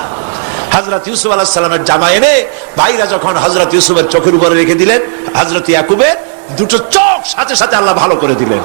হযরত ইউসুফ আলাইহিস সালামের জামা এনে ভাইরা যখন হযরত ইউসুফের চোখের উপরে রেখে দিলেন, হযরত ইয়াকুবের দুটো চোখ সাথে সাথে আল্লাহ ভালো করে দিলেন।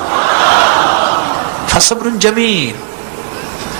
ফাসবরুন জামিল,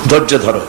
ধৈর্য ধরো।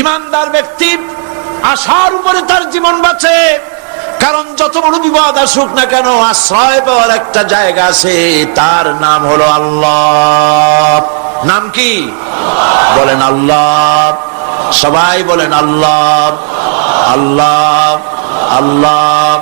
ঈমানদার ব্যক্তি আশার উপরে তার জীবন বাঁচে, কারণ যত বড় বিপদ আসুক না কেন আশ্রয় পাওয়ার একটা জায়গা আছে, তার নাম হলো আল্লাহ। নাম কি? বলেন আল্লাহ। সবাই বলেন আল্লাহ আল্লাহ আল্লাহ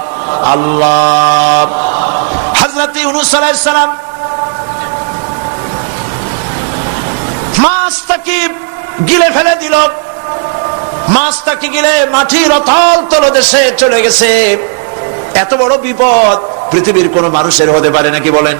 আল্লাহ। হযরত ইউনূস আলাইহিস সালাম মাছটাকে গিলে ফেলে দিল, মাছটাকে গিলে মাটির অতল তলদেশে চলে গেছে। এত বড় বিপদ পৃথিবীর কোন মানুষের হতে পারে নাকি? বলেন,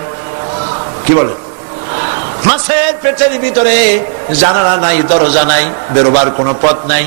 কি বলেন? মাছের পেটের ভিতরে জানালা নাই, দরজা নাই, বেরোবার কোনো পথ নাই,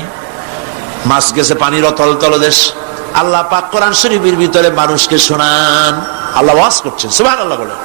মাছ গেছে পানির অতল তলদেশ। আল্লাহ পাক কোরআন শরীফের ভিতরে মানুষকে শোনান, আল্লাহ ওয়াজ করছেন। সুবহানাল্লাহ বলেন।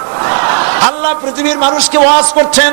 আল্লাহ পৃথিবীর মানুষকে ওয়াজ করছেন,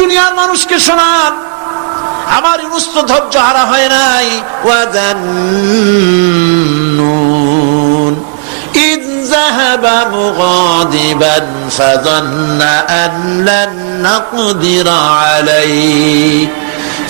দুনিয়ার মানুষকে শোনান। আমার ইউনূস তো ধৈর্য হারা হয় নাই। ওয়াযান্নুন ইয যাহাবা মুগাদিবান ফাযান্না আন লান নাকদিরা আলাইহি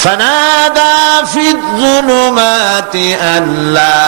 ফানাদা ফিয যুলুমাতি আন লা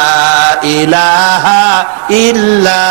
ইলাহা ইল্লা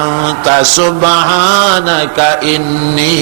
আনতা সুবহানাকা ইন্নী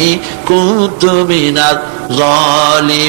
কুনতু মিনাজ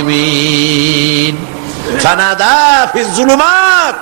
জালিমিন। ফানাদা ফিয যুলুমাত,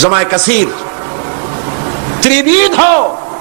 জামায়ে কাসীর, ত্রিবিধ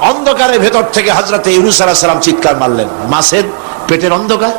অন্ধকারের ভেতর থেকে হযরত ইউনূস আলাইহিস সালাম চিৎকার মারলেন। মাছের পেটের অন্ধকার,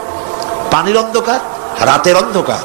পানির অন্ধকার, রাতের অন্ধকার,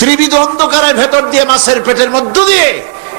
ত্রিবিধ অন্ধকারের ভেতর দিয়ে মাছের পেটের মধ্য দিয়ে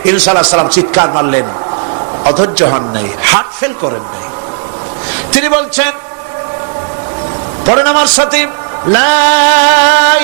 ইউনূস আলাইহিস সালাম চিৎকার মারলেন। অধৈর্য হন নাই, হার্ট ফেল করেন নাই। তিনি বলছেন, পড়েন আমার সাথে, লা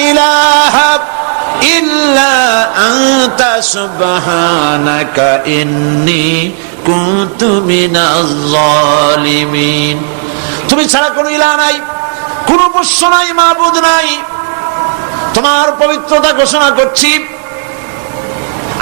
ইলাহা ইল্লা আনতা সুবহানাকা ইন্নী কুনতু মিনাজ জালিমিন। তুমি ছাড়া কোনো ইলাহ নাই, কোনো উপাস্য নাই, মাবুদ নাই। তোমার পবিত্রতা ঘোষণা করছি,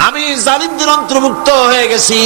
আমি জালিমদের অন্তর্ভুক্ত হয়ে গেছি।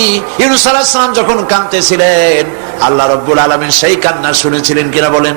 ইউনূস আলাইহিস সালাম যখন কাঁদতেছিলেন, আল্লাহ রাব্বুল আলামিন সেই কান্না শুনেছিলেন কিনা? বলেন,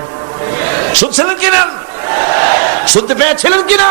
শুনছিলেন কিনা? শুনতে পেয়েছিলেন কিনা?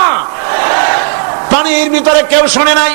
পানির ভিতরে কেউ শোনে নাই,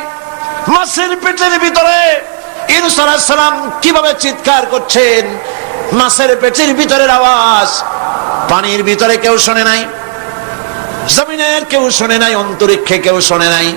মাছের পেটের ভিতরে ইউনূস আলাইহিস সালাম কিভাবে চিৎকার করছেন, মাছের পেটের ভিতরের আওয়াজ পানির ভিতরে কেউ শোনে নাই, জমিনের কেউ শোনে নাই, অন্তরিক্ষে কেউ শোনে নাই।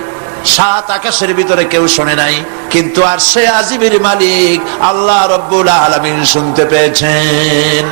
সাত আকাশের ভিতরে কেউ শোনে নাই, কিন্তু আর সে আজিমের মালিক আল্লাহ রব্বুল আলামিন শুনতে পেয়েছেন।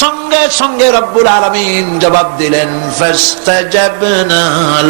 সঙ্গে সঙ্গে রব্বুল আলামিন জবাব দিলেন, ফাস্তাজাবনা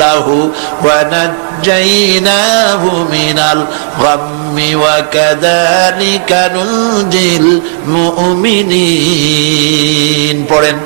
লাহু ওয়া নাজ্জাইনাহু মিনাল গাম্মি ওয়া কাযালিকা নুনজিল মুমিনিন। পড়েন,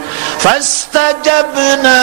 ফাস্তাজাবনা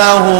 লাহু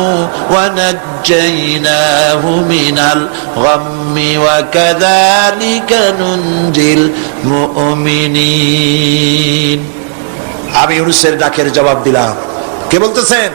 ওয়া নাজ্জাইনাহু মিনাল গাম্মি ওয়া কাযালিকা নুনজিল মুমিনিন। আমি ইউনূসের ডাকের জবাব দিলাম। কে বলতেছেন?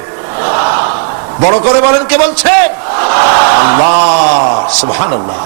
বড় করে বলেন, কে বলছেন? আল্লাহ। সুবহানাল্লাহ।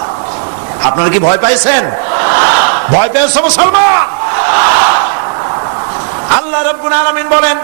আপনারা কি ভয় পাইছেন? ভয় পেয়েছে মুসলমান? আল্লাহ রাব্বুল আলামিন বলেন,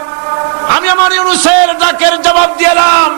আমি আমার ইউনূসের ডাকের জবাব দিলাম।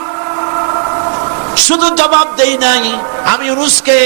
শুধু জবাব দেই নাই, আমি ইউনূসকে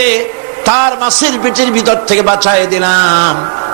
তার মাছের পেটের ভিতর থেকে বাঁচায় দিলাম।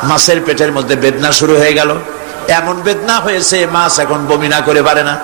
মাছের পেটের মধ্যে বেদনা শুরু হয়ে গেল। এমন বেদনা হয়েছে মাছ এখন বমি না করে পারে না।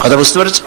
কথা বুঝতে পেরেছ?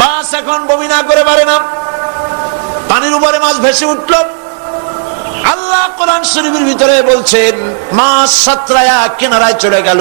মাছ এখন বমি না করে পারে না। পানির উপরে মাছ ভেসে উঠল। আল্লাহ কোরআন শরীফের ভিতরে বলছেন, মাছ সাতরায়া কিনারায় চলে গেল,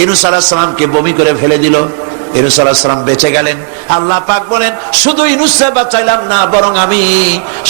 ইউনূস আলাইহিস সালামকে বমি করে ফেলে দিল। ইউনূস আলাইহিস সালাম বেঁচে গেলেন। আল্লাহ পাক বলেন, শুধু ইউনূসকে বাঁচাইলাম না, বরং আমি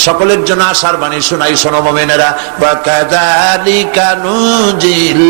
সকলের জন্য আশার বাণী শোনাই। শোনো মুমিনেরা, ওয়া কাযালিকা নুনজিল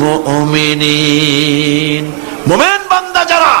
মুমিনিন। মুমিন বান্দা যারা,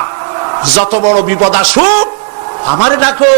যত বড় বিপদ আসুক আমারে ডাকো,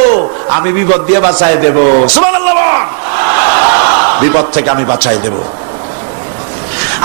আমি বিপদ দিয়ে বাঁচাই দেব। সুবহানাল্লাহ। বিপদ থেকে আমি বাঁচাই দেব।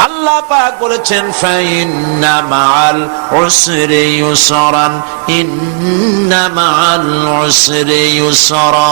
আল্লাহ পাক বলেছেন, ফাইন্না মাআল উসরি ইউসরান, ইন্না মাআল উসরি ইউসরা।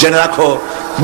জেনে রাখো,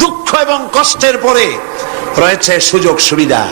দুঃখ এবং কষ্টের পরে রয়েছে সুযোগ সুবিধা,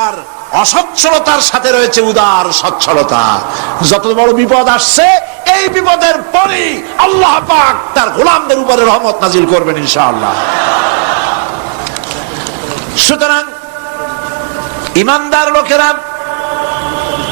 আর অসচ্ছলতার সাথে রয়েছে উদার সচ্ছলতা। যত বড় বিপদ আসছে, এই বিপদের পরে আল্লাহ পাক তার গোলামদের উপরে রহমত নাজিল করবেন ইনশাআল্লাহ। সুতরাং ইমানদার লোকেরা,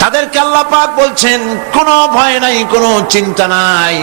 তাদেরকে আল্লাহ পাক বলছেন, কোনো ভয় নাই, কোনো চিন্তা নাই,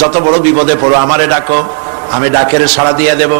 যত বড় বিপদে পড়ো আমারে ডাকো, আমি ডাকের সাড়া দিয়ে দেব।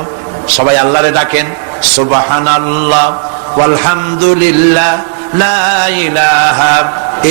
সবাই আল্লাহরে ডাকেন। সুবহানাল্লাহ ওয়ালহামদুলিল্লাহ লা ইলাহা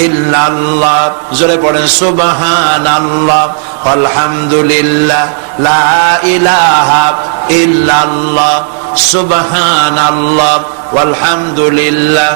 ইল্লাল্লাহ। জোরে পড়েন, সুবহানাল্লাহ ওয়ালহামদুলিল্লাহ লা ইলাহা ইল্লাল্লাহ, সুবহানাল্লাহ ওয়ালহামদুলিল্লাহ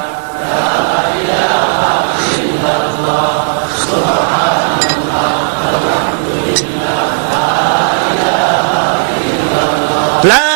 লা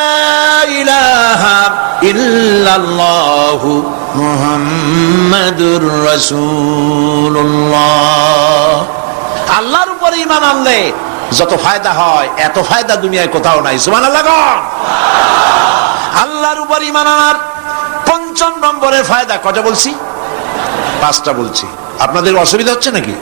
ইলাহা ইল্লাল্লাহু মুহাম্মাদুর রাসূলুল্লাহ। আল্লাহর উপরে ঈমান আনলে যত ফায়দা হয়, এত ফায়দা দুনিয়ায় কোথাও নাই। সুবহানাল্লাহ। আল্লাহর উপর ঈমান আনার ৫ম নম্বরের ফায়দা কয়টা বলছি? 5টা বলছি। আপনাদের অসুবিধা হচ্ছে নাকি?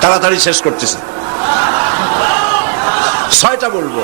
তাড়াতাড়ি শেষ করতেছি। 6টা বলবো,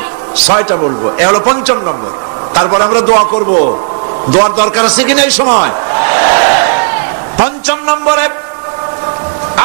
6টা বলবো। এ হলো 5ম নম্বর। তারপর আমরা দোয়া করব। দোয়ার দরকার আছে কিনা এই সময়? 5ম নম্বরে,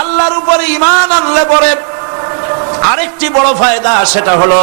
আল্লাহর উপরে ঈমান আনলে পরে আরেকটি বড় ফায়দা, সেটা হলো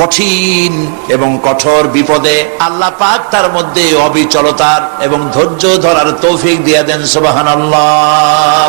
কঠিন এবং কঠোর বিপদে আল্লাহ পাক তার মধ্যে অবিচলতার এবং ধৈর্য ধরার তৌফিক দিয়ে দেন। সুবহানাল্লাহ।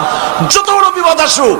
যত বড় বিপদ আসুক,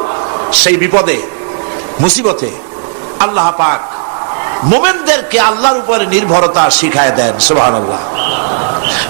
সেই বিপদে মুসিবতে আল্লাহ পাক মুমিনদেরকে আল্লাহর উপরে নির্ভরতা শিখায় দেন। সুবহানাল্লাহ।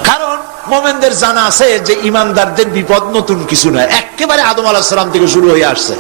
কারণ মুমিনদের জানা আছে যে ইমানদারদের বিপদ নতুন কিছু নয়, একেবারে আদম আলাইহিস সালাম থেকে শুরু হয়ে আসছে।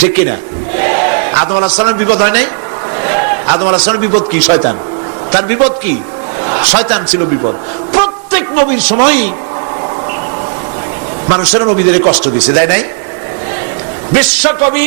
ঠিক কিনা? আদম আলাইহিস সালামের বিপদ হয় নাই? আদম আলাইহিস সালামের বিপদ কি? শয়তান। তার বিপদ কি? শয়তান ছিল বিপদ। প্রত্যেক নবীর সময়ই মানুষেরা নবীদের কষ্ট দিয়েছে, তাই নাই? বিশ্বকবি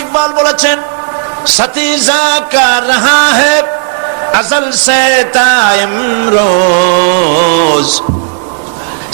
ইকবাল বলেছেন, সতীজা কা রহা হ্যায় अज़ल से तायम रोज,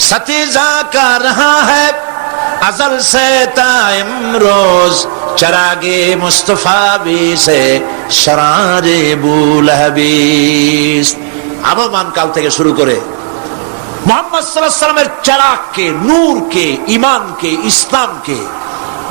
सतीजा का रहा है अज़ल से तायम रोज, चरागे मुस्तफा भी से शरारे बुलहबीस। আবহমান কাল থেকে শুরু করে মুহাম্মদ সাল্লাল্লাহু আলাইহি ওয়াসাল্লামের চেরাগকে, নূরকে, ঈমানকে, ইসলামকে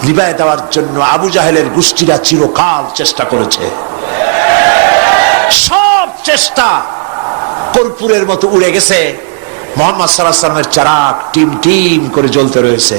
নিভায় দেওয়ার জন্য আবু জাহেলের গোষ্ঠীরা চিরকাল চেষ্টা করেছে। সব চেষ্টা কর্পূরের মতো উড়ে গেছে, মুহাম্মদ সাল্লাল্লাহু আলাইহি ওয়াসাল্লামের চিরাগ টিম টিম করে জ্বলতে রয়েছে।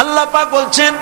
আল্লাহ পাক বলছেন,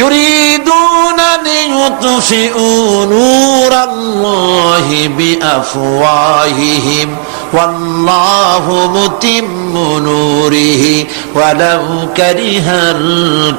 ইউরিদুনা লিইউতফিউ নূরাল্লাহি বিআফওয়াহিহিম ওয়াল্লাহু মুতিম্মু নূরিহি ওয়ালাউ কারিহাল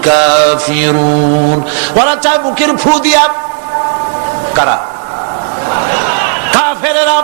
কাফিরুন। ওরা চায় মুখের ফু দিয়া, কারা? কাফেরেরা,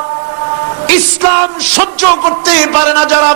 ইসলাম সহ্য করতে পারে না যারা,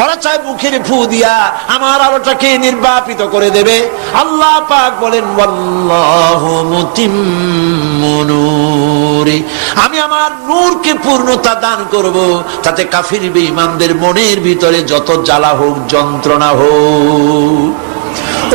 ওরা চায় মুখের ফু দিয়া আমার আলোটাকে নির্বাপিত করে দেবে। আল্লাহ পাক বলেন, ওয়াল্লাহু মুতিম্মু নূরি, আমি আমার নূরকে পূর্ণতা দান করব, তাতে কাফির বেঈমানদের মনের ভিতরে যত জ্বালা হোক, যন্ত্রণা হোক,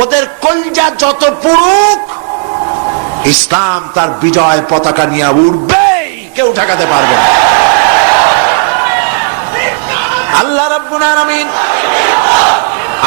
ওদের কলজা যত পুরুক, ইসলাম তার বিজয় পতাকা নিয়ে উঠবেই, কেউ ঠেকাতে পারবে না। আল্লাহ রাব্বুল আলামিন,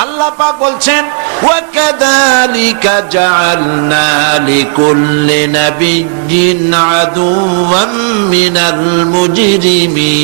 আল্লাহ পাক বলছেন, ওয়াকাযালিকা জাআলনা লিকুল্লি নাবিয়্যিন আদুওয়াম মিনাল মুজরিমিন,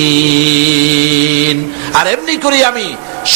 আর এমনি করে আমি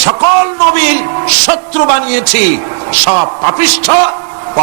সকল নবীর শত্রু বানিয়েছি সব পাপিষ্ঠ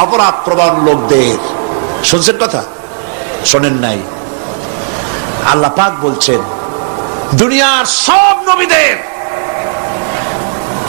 অপরাধ প্রবণ লোকদের। শুনছেন কথা? শোনেন নাই? আল্লাহ পাক বলছেন, দুনিয়ার সব নবীদের,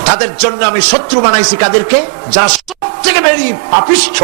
তাদের জন্য আমি শত্রু বানাইছি কাদেরকে? যারা সব থেকে বেশি পাপিষ্ঠ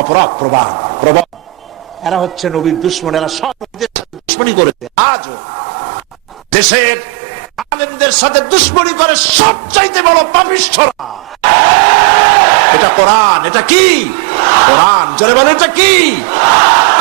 অপরাধ প্রবণ। এরা হচ্ছে নবীর দুশমন, এরা সব নবীদের সাথে দুশমনী করেছে। আজও দেশের আলেমদের সাথে দুশমনী করে সবচাইতে বড় পাপিষ্ঠরা। এটা কোরআন, এটা কি কোরআন? জোরে বলেন, এটা কি?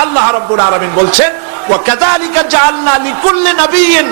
আল্লাহ রাব্বুল আলামিন বলছেন, ওয়াকাযালিকা জাআলনা লিকুল্লি নাবিয়্যিন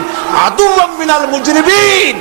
আদুওয়াম মিনাল মুজরিমিন,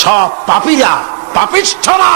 সব পাপীরা, পাপিষ্ঠরা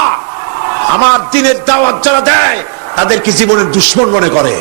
আমার দ্বীনের দাওয়াত যারা দেয় তাদেরকে জীবনের দুশমন মনে করে।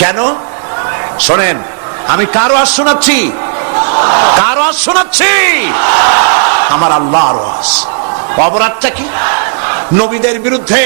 কেন? শোনেন, আমি কার ওয়াজ শোনাচ্ছি? কার ওয়াজ শোনাচ্ছি? আমার আল্লাহর ওয়াজ। অপরাধটা কি? নবীদের বিরুদ্ধে,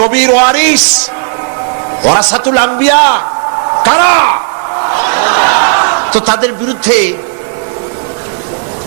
নবীর ওয়ারিস ওয়ারাসাতুল আম্বিয়া কারা, তো তাদের বিরুদ্ধে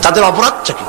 তাদের অপরাধটা কি?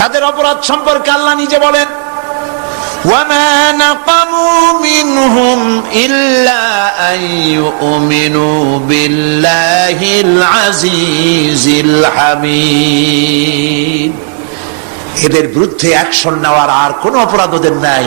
তাদের অপরাধ সম্পর্কে আল্লাহ নিজে বলেন, ওয়ামা নাকামু মিনহুম ইল্লা আন ইউমিনু বিল্লাহিল আজিজিল হামিদ। এদের বিরুদ্ধে অ্যাকশন নেওয়ার আর কোনো অপরাধ ওদের নাই।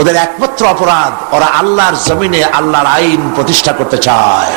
ওদের একমাত্র অপরাধ, ওরা আল্লাহর জমিনে আল্লাহর আইন প্রতিষ্ঠা করতে চায়।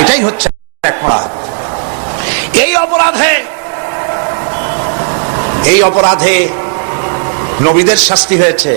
এটাই হচ্ছে অপরাধ। এই অপরাধে নবীদের শাস্তি হয়েছে,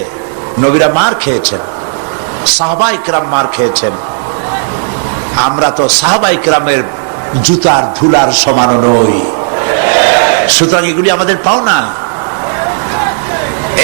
নবীরা মার খেয়েছেন, সাহাবায়ে কেরাম মার খেয়েছেন। আমরা তো সাহাবায়ে কেরামের জুতার ধুলার সমানও নই, সুতরাং এগুলি আমাদের পাওনা।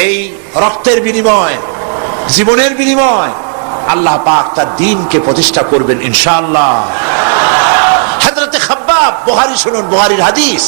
এই রক্তের বিনিময়, জীবনের বিনিময় আল্লাহ পাক তার দ্বীনকে প্রতিষ্ঠা করবেন ইনশাআল্লাহ। হযরতে খাব্বাব, বুখারী শুনুন, বুখারীর হাদিস।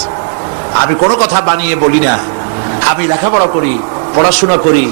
আমি কোনো কথা বানিয়ে বলি না, আমি লেখাপড়া করি, পড়াশোনা করি,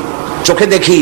চোখে দেখি,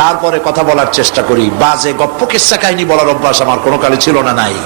তারপরে কথা বলার চেষ্টা করি। বাজে গপ্প কিস্সা কাহিনী বলার অভ্যাস আমার কোনো কালে ছিল না, নাই।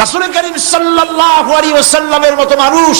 রাসূল করিম সাল্লাল্লাহু আলাইহি ওয়াসাল্লামের মতো মানুষ,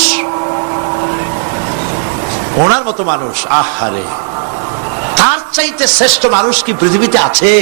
ওনার মতো মানুষ, আহারে, তার চাইতে শ্রেষ্ঠ মানুষ কি পৃথিবীতে আছে?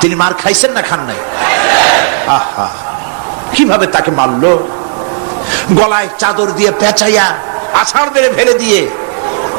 তিনি মার খাইছেন না খান নাই? আহা, কিভাবে তাকে মারলো! গলায় চাদর দিয়ে পেঁচাইয়া আছাড় মেরে ফেলে দিয়ে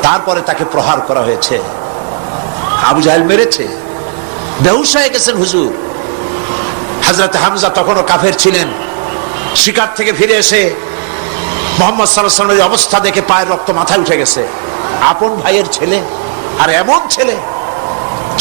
তারপরে তাকে প্রহার করা হয়েছে। আবু জাহেল মেরেছে, বেহুশ হয়ে গেছেন হুজুর। হযরতে হামজা তখনও কাফের ছিলেন। শিকার থেকে ফিরে এসে মুহাম্মদ সাল্লাল্লাহু আলাইহি ওয়াসাল্লামের অবস্থা দেখে পায়ের রক্ত মাথায় উঠে গেছে। আপন ভাইয়ের ছেলে, আর এমন ছেলে।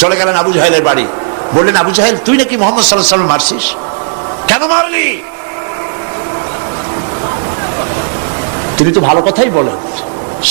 চলে গেলেন আবু জাহেলের বাড়ি, বললেন, আবু জাহেল, তুই নাকি মুহাম্মদ সাল্লাল্লাহু আলাইহি ওয়াসাল্লাম মারছিস? কেন মারলি? তিনি তো ভালো কথাই বলেন,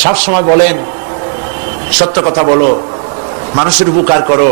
সব সময় বলেন, সত্য কথা বলো, মানুষের উপকার করো,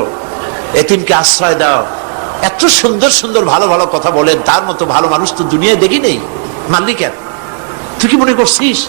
এতিমকে আশ্রয় দাও, এত সুন্দর সুন্দর ভালো ভালো কথা বলেন। তার মতো ভালো মানুষ তো দুনিয়ায় দেখি নেই। মারলি কেন? তুই কি মনে করছিস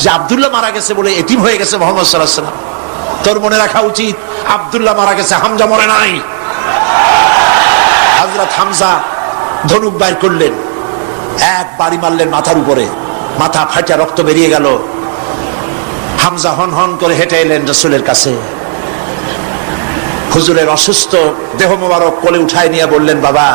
যে আব্দুল্লাহ মারা গেছে বলে এতিম হয়ে গেছে মুহাম্মদ সাল্লাল্লাহু আলাইহি ওয়াসাল্লাম। তোর মনে রাখা উচিত আব্দুল্লাহ মারা গেছে, হামজা মরে নাই। হযরত হামজা ধনুক বাইর করলেন, এক বাড়ি মারলেন মাথার উপরে, মাথা ফাটা রক্ত বেরিয়ে গেল। হামজা হন হন করে হেঁটে এলেন রাসূলের কাছে। হুজুরের অসুস্থ দেহ মোবারক কোলে উঠায় নিয়ে বললেন, বাবা,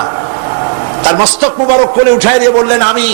তার মস্তক মোবারক কোলে উঠায় নিয়ে বললেন, আমি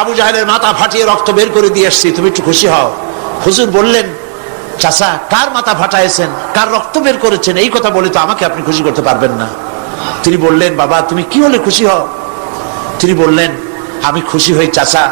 আবু জাহেলের মাথা ফাটিয়ে রক্ত বের করে দিয়ে এসেছি, তুমি একটু খুশি হও। হুজুর বললেন, চাচা, কার মাথা ফাটাইছেন, কার রক্ত বের করেছেন, এই কথা বলে তো আমাকে আপনি খুশি করতে পারবেন না। তিনি বললেন, বাবা, তুমি কি হলে খুশি হও? তিনি বললেন, আমি খুশি হই চাচা,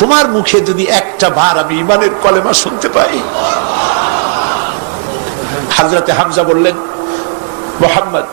তোমার মুখে যদি একটা বার আমি ঈমানের কলেমা শুনতে পাই। হযরতে হামজা বললেন, মুহাম্মদ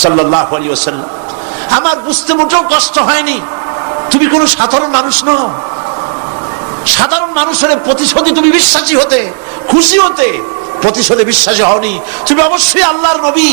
সাল্লাল্লাহু আলাইহি ওয়াসাল্লাম, আমার বুঝতে মোটেও কষ্ট হয়নি, তুমি কোনো সাধারণ মানুষ নও। সাধারণ মানুষের প্রতিশোধে তুমি বিশ্বাসী হতে, খুশি হতে, প্রতিশোধে বিশ্বাসী হওনি, তুমি অবশ্যই আল্লাহর নবী।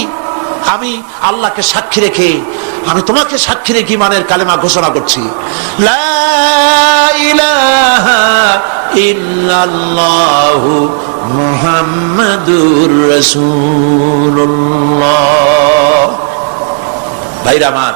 আমি আল্লাহকে সাক্ষী রেখে, আমি তোমাকে সাক্ষী রেখে ঈমানের কালেমা ঘোষণা করছি, লা ইলাহা ইল্লাল্লাহু মুহাম্মাদুর রাসূলুল্লাহ। ভাইরা আমার,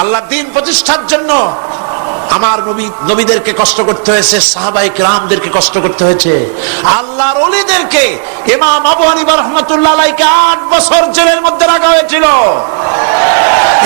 আল্লাহর দ্বীন প্রতিষ্ঠার জন্য আমার নবীদেরকে কষ্ট করতে হয়েছে, সাহাবায়ে কেরামদেরকে কষ্ট করতে হয়েছে, আল্লাহর ওলিদেরকে, ইমাম আবু হানিফা রাহমাতুল্লাহ আলাইহিকে 8 বছর জেলের মধ্যে রাখা হয়েছিল।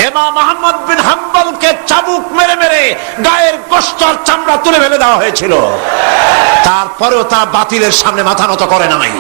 ইমাম আহমদ বিন হাম্বলকে চাবুক মেরে মেরে গায়ের গোশত আর চামড়া তুলে ফেলে দেওয়া হয়েছিল। তারপরেও তারা বাতিলের সামনে মাথা নত করে নাই।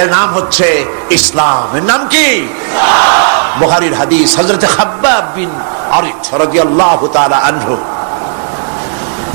এর নাম হচ্ছে ইসলাম। এর নাম কি? বুখারীর হাদিস, হযরত খাব্বাব বিন আরিত রাদিয়াল্লাহু তাআলা আনহু,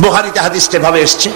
বুখারীতে হাদিসটা ভাবে এসেছে,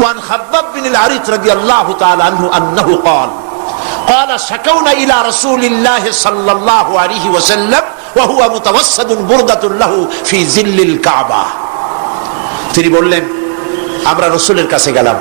ওয়ান খাব্বাব বিন আরিত রাদিয়াল্লাহু তাআলা আনহু আন্নাহু قال قال شكونا الى رسول الله صلى الله عليه وسلم وهو متوسد بردة له في ظل الكعبة। তিনি বললেন, আমরা রাসূলের কাছে গেলাম,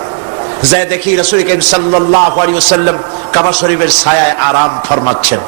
যাই দেখি রাসূল করিম সাল্লাল্লাহু আলাইহি ওয়াসাল্লাম কাবা শরীফের ছায়ায় আরাম ফরমাচ্ছেন।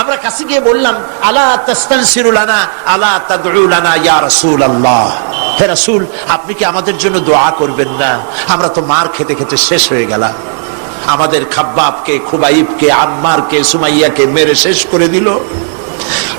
আমরা কাছে গিয়ে বললাম, আলা তাস্তানসিরু লানা আলা তাদউ লানা ইয়া রাসূলুল্লাহ, হে রাসূল, আপনি কি আমাদের জন্য দোয়া করবেন না? আমরা তো মার খেতে খেতে শেষ হয়ে গেলাম। আমাদের খাব্বাবকে, খুবাইবকে, আম্মারকে, সুমাইয়াকে মেরে শেষ করে দিল।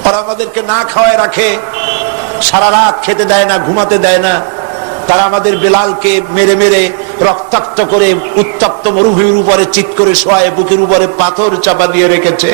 আর আমাদেরকে না খাওয়ায় রাখে, সারা রাত খেতে দেয় না, ঘুমাতে দেয় না। তারা আমাদের বেলালকে মেরে মেরে রক্তাক্ত করে উত্তপ্ত মরুভূমির উপরে চিৎ করে শোয়ায়, বুকের উপরে পাথর চাপা দিয়ে রেখেছে।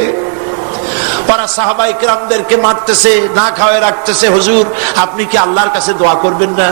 ওরা সাহাবায়ে কেরামদেরকে মারতেছে, না খাওয়ায় রাখতেছে। হুজুর, আপনি কি আল্লাহর কাছে দোয়া করবেন না?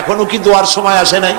এখনো কি দোয়ার সময় আসে নাই?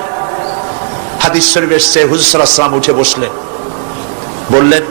হাদিস শরীফে এসেছে, হুজুর সাল্লাল্লাহু আলাইহি ওয়াসাল্লাম উঠে বসলেন, বললেন,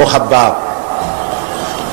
ও খাব্বাব,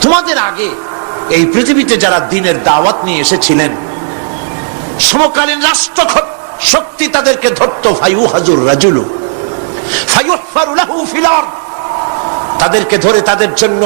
তোমাদের আগে এই পৃথিবীতে যারা দ্বীনের দাওয়াত নিয়ে এসেছিলেন, সমকালীন রাষ্ট্র শক্তি তাদেরকে ধরত, ফায়ুহাজুর রাজুলু ফায়ুহফারু লাহু ফিল আরদ, তাদেরকে ধরে তাদের জন্য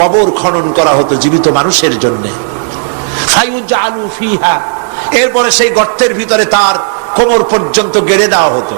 কবর খনন করা হতো, জীবিত মানুষের জন্য। ফায়ুজালু ফিহা, এরপরে সেই গর্তের ভিতরে তার কোমর পর্যন্ত গেড়ে দেওয়া হতো।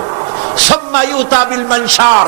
সুম্মা ইউতা বিল মানশার,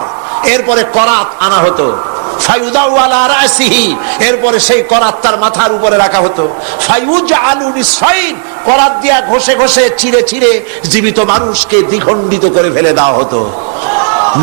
এরপরে করাত আনা হতো। ফায়ুদাউ আলা রাসিহি, এরপরে সেই করাত তার মাথার উপরে রাখা হতো। ফায়ুজআলু নিসফাইন, করাত দিয়া ঘষে ঘষে চিরে চিরে জীবিত মানুষকে দ্বিখণ্ডিত করে ফেলে দেওয়া হতো।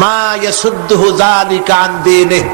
মা ইয়াসুদ্দুহু যালিকা আন দীনিহি,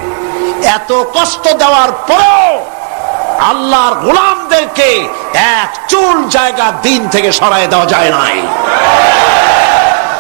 এত কষ্ট দেওয়ার পরেও আল্লাহর গোলামদেরকে এক চুল জায়গা দিন থেকে সরায় দেওয়া যায় নাই।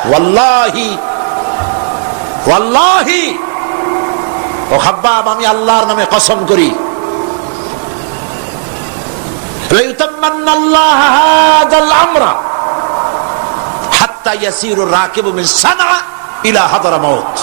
ওয়াল্লাহি ওয়াল্লাহি, ও খাব্বাব, আমি আল্লাহর নামে কসম করি, লাইউতাম্মান্নাল্লাহু হাযাল আমরা হাত্তা ইয়াসিরু রাকিবু মিন সানআ ইলা হাদরামাউত।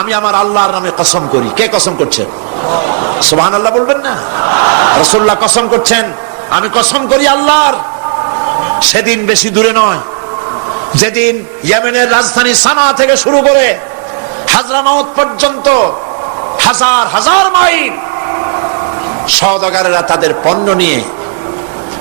আমি আমার আল্লাহর নামে কসম করি। কে কসম করছেন? সুবহানাল্লাহ বলবেন না? রাসূলুল্লাহ কসম করছেন, আমি কসম করি আল্লাহর, সেদিন বেশি দূরে নয়, যেদিন ইয়েমেনের রাজধানী সানা থেকে শুরু করে হাজরামাউত পর্যন্ত হাজার হাজার মাইল সওদাগরেরা তাদের পণ্য নিয়ে,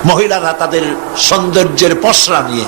মহিলারা তাদের সৌন্দর্যের পসরা নিয়ে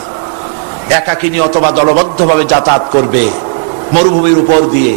একাকিনী অথবা দলবদ্ধভাবে যাতায়াত করবে মরুভূমির উপর দিয়ে।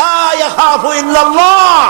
লা ইয়াখাফু ইল্লাল্লাহ,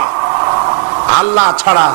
আল্লাহ ছাড়া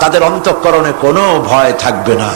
তাদের অন্তঃকরণে কোনো ভয় থাকবে না।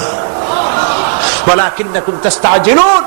ওয়ালাকিন্নাকুম তাস্তাজিলুন,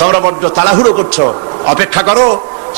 তোমরা বড্ড তাড়াহুড়ো করছো, অপেক্ষা করো,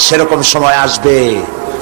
সেরকম সময় আসবে।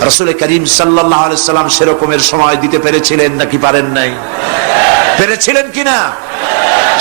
রাসূল করিম সাল্লাল্লাহু আলাইহি সাল্লাম সেরকমের সময় দিতে পেরেছিলেন নাকি পারেন নাই? পেরেছিলেন কিনা?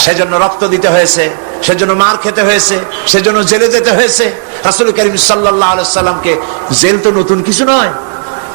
সেজন্য রক্ত দিতে হয়েছে, সেজন্য মার খেতে হয়েছে, সেজন্য জেলে যেতে হয়েছে। রাসূল করিম সাল্লাল্লাহু আলাইহি সাল্লামকে, জেল তো নতুন কিছু নয়।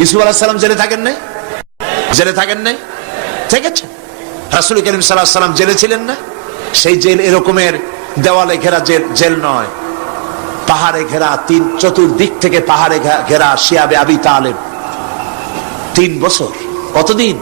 ইউসুফ আলাইহিস সালাম জেলে থাকেন নাই? জেলে থাকেন নাই? থেকেছে। রাসূল করিম সাল্লাল্লাহু আলাইহি সাল্লাম জেলে ছিলেন না? সেই জেল এরকমের দেওয়ালে ঘেরা জেল নয়, পাহাড়ে ঘেরা, চতুর্দিক থেকে পাহাড়ে ঘেরা শিয়াবে আবি তালেব 3 বছর। কতদিন?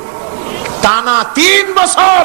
টানা 3 বছর।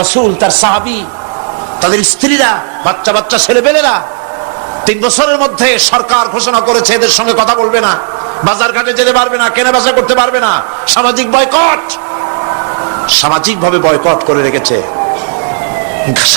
রাসূল, তার সাহাবী, তাদের স্ত্রীরা, বাচ্চা বাচ্চা ছেলেবেলেরা 3 বছরের মধ্যে সরকার ঘোষণা করেছে এদের সঙ্গে কথা বলবে না, বাজার ঘাটে যেতে পারবে না, কেনা বেচা করতে পারবে না, সামাজিক বয়কট। সামাজিক ভাবে বয়কট করে রেখেছে।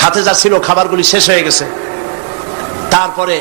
সাথে যা ছিল খাবারগুলি শেষ হয়ে গেছে। তারপরে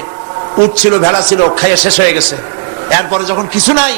উট ছিল, ভেড়া ছিল, খাইয়ে শেষ হয়ে গেছে। এরপরে যখন কিছু নাই,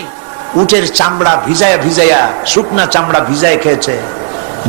উটের চামড়া ভিজাইয়া ভিজাইয়া, শুকনা চামড়া ভিজায় খেয়েছে।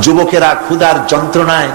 যুবকেরা ক্ষুধার যন্ত্রণায়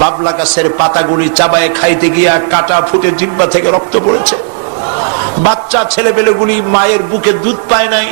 বাবলা গাছের পাতাগুলি চাবায়ে খাইতে গিয়া কাটা ফুটে জিহ্বা থেকে রক্ত পড়েছে। বাচ্চা ছেলেপেলেগুলি মায়ের বুকে দুধ পায় নাই,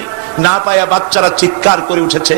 না পায়া বাচ্চারা চিৎকার করে উঠেছে।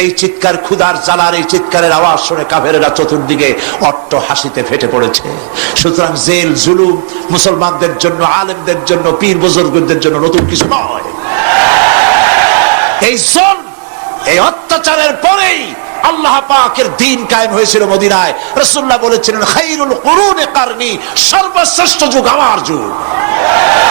এই চিৎকার, ক্ষুধার জ্বালার এই চিৎকারের আওয়াজ শুনে কাফেরেরা চতুর্দিকে অট্ট হাসিতে ফেটে পড়েছে। সুতরাং জেল জুলুম মুসলমানদের জন্য, আলেমদের জন্য, পীর বুজুর্গদের জন্য নতুন কিছু নয়। এই জুলম, এই অত্যাচারের পরেই আল্লাহ পাকের দ্বীন কায়েম হয়েছিল মদিনায়। রাসূলুল্লাহ বলেছিলেন, খায়রুল কুরুনি কারনি, সর্বশ্রেষ্ঠ যুগ আমার যুগ।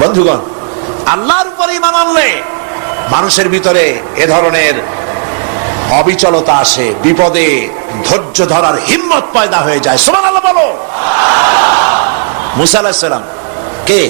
বন্ধুগণ, আল্লাহর উপর ঈমান আনলে মানুষের ভিতরে এ ধরনের অবিচলতা আসে, বিপদে ধৈর্য ধরার হিম্মত পয়দা হয়ে যায়। সুবহানাল্লাহ বলো। মুসা আলাইহিস সালাম কে?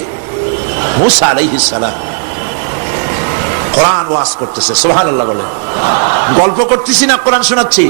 মুসা আলাইহিস সালাম কোরআন ওয়াজ করতেছে। সুবহানাল্লাহ বলে। গল্প করতেছি না কোরআন শোনাচ্ছি?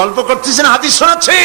গল্প করতেছি না হাদিস শোনাচ্ছি?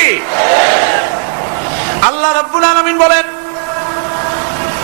আল্লাহ রাব্বুল আলামিন বলেন,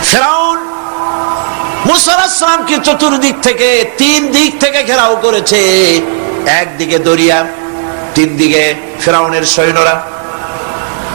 ফিরআউন মুসা আলাইহিস সালামকে চতুর্দিক থেকে, 3 দিক থেকে ঘেরাও করেছে। একদিকে দরিয়া, 3 দিকে ফিরআউনের সৈন্যরা।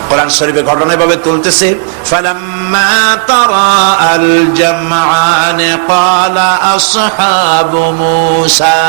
কোরআন শরীফে ঘটনা এভাবে তুলতেছে, ফালাম্মা তারা আল জামআন ক্বালা আসহাবু মূসা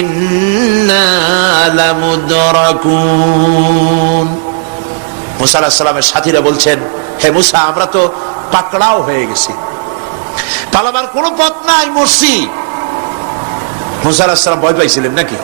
ইন্না লামুদরাকুন। মুসা আলাইহিস সালামের সাথীরা বলছেন, হে মুসা, আমরা তো পাকড়াও হয়ে গেছি, পালাবার কোনো পথ নাই, মরছি। মুসা আলাইহিস সালাম ভয় পাইছিলেন নাকি?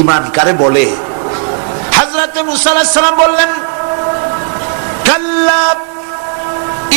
ঈমান কারে বলে? হযরত মুসা আলাইহিস সালাম বললেন, কাল্লা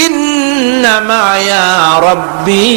ইন্না মা'য়া রাব্বী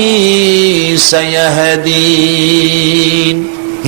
সায়াহদিন।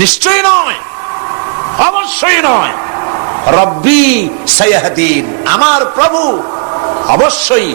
নিশ্চয়ই নয়, অবশ্যই নয়, রব্বী সায়াহদিন, আমার প্রভু অবশ্যই,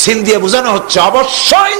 সিন দিয়ে বোঝানো হচ্ছে অবশ্যই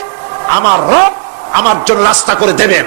আমার রব আমার জন্য রাস্তা করে দেবেন।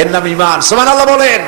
এর নাম ঈমান। সুবহানাল্লাহ বলেন।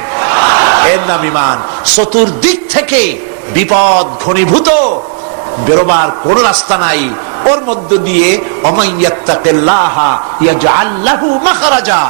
এর নাম ঈমান। চতুর্দিক থেকে বিপদ ঘনীভূত, বেরোবার কোন রাস্তা নাই। ওর মধ্য দিয়ে ওমাইয়াত্তাকিল্লাহা ইয়াজআল লাহু মাখরাজা,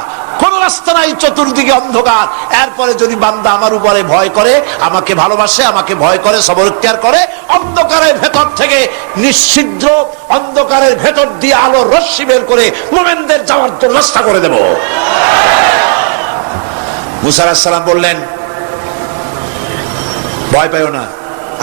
কোন রাস্তা নাই, চতুর্দিকে অন্ধকার। এরপরে যদি বান্দা আমার উপরে ভয় করে, আমাকে ভালোবাসে, আমাকে ভয় করে, সবর ইখতিয়ার করে, অন্ধকারের ভেতর থেকে নিশ্ছিদ্র অন্ধকারের ভেতর দিয়ে আলোর রশ্মি বের করে মুমিনদের যাওয়ার জন্য রাস্তা করে দেব। মুসা আলাইহিস সালাম বললেন, ভয় পাইও না,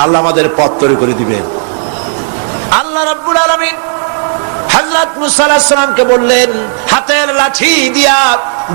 আল্লাহ আমাদের পথ তৈরি করে দিবেন। আল্লাহ রাব্বুল আলামিন হযরত মুসা আলাইহিস সালামকে বললেন, হাতের লাঠি দিয়া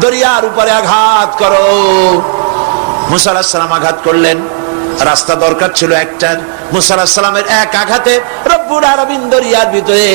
দরিয়ার উপরে আঘাত করো। মুসা আলাইহিস সালাম আঘাত করলেন। রাস্তা দরকার ছিল একটার। মুসা আলাইহিস সালামের এক আঘাতে রব্বুল আলামিন দরিয়ার ভিতরে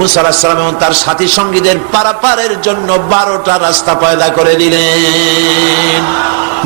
মুসা আলাইহিস সালাম এবং তার সাথী সঙ্গীদের পারাপারের জন্য 12টা রাস্তা পয়দা করে দিলেন।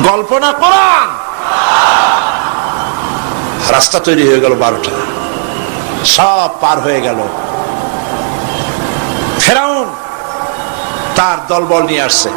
গল্প না কোরআন। রাস্তা তৈরি হয়ে গেল 12টা, সব পার হয়ে গেল। ফিরআউন তার দলবল নিয়ে আসছে।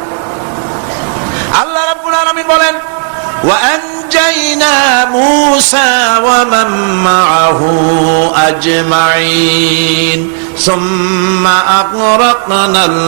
আল্লাহ রাব্বুল আলামিন বলেন, ওয়া আনজাইনা মূসা ওয়া মান মাআহু আজমাইন সুম্মা আগরাকনাল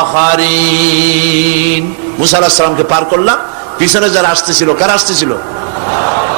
আখারিন। মূসা আলাইহিস সালামকে পার করলাম, পিছনে যারা আসতেছিল, কারা আসতেছিল?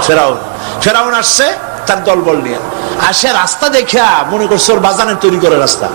ফিরআউন। ফিরআউন আসছে, তার দলবল নিয়ে আসে, রাস্তা দেখিয়া মনে করছে ওর বাজানের তৈরি করে রাস্তা,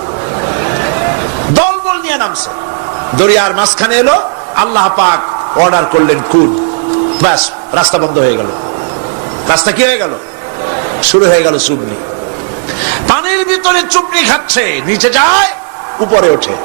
দলবল নিয়ে নামছে, দরিয়ার মাঝখানে এলো, আল্লাহ পাক অর্ডার করলেন কুল, ব্যাস রাস্তা বন্ধ হয়ে গেল। রাস্তা কি হয়ে গেল? শুরু হয়ে গেল চুবনি। পানির ভিতরে চুবনি খাচ্ছে, নিচে যায়, উপরে ওঠে,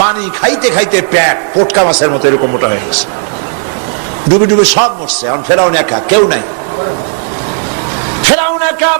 পানি খাইতে খাইতে পেট পোটকা মাছের মতো এরকম মোটা হয়ে গেছে, ডুবে ডুবে সব মরছে। এখন ফেরাউন একা, কেউ নাই, ফেরাউন একা।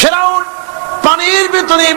ফেরাউন পানির ভিতরে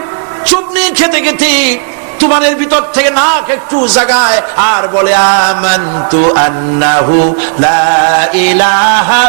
চুবনি খেতে খেতে তুমানের ভিতর থেকে নাক একটু জাগায় আর বলে, আমানতু আন্নাহু লা ইলাহা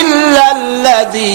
ইল্লাল্লাযী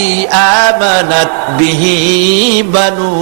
আমানাত বিহি বানু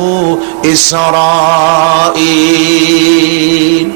ইসরাঈল।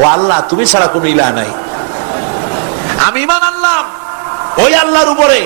ও আল্লাহ, তুমি ছাড়া কোনো ইলাহ নাই, আমি ঈমান আনলাম ওই আল্লাহর উপরে।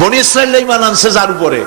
বনি ইসরাঈল ঈমান আনছে যার উপরে,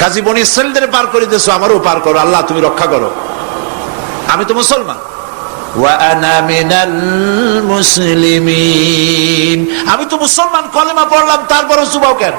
কাজী বনি ইসরাঈলদের পার করে দিয়েছো, আমারও পার করো আল্লাহ, তুমি রক্ষা করো, আমি তো মুসলমান। ওয়া আনা মিনাল মুসলিমিন, আমি তো মুসলমান, কলেমা পড়লাম, তারপরও চুবাও কেন?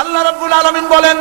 আল্লাহ রাব্বুল আলামিন বলেন,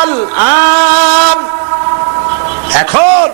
আল আন, এখন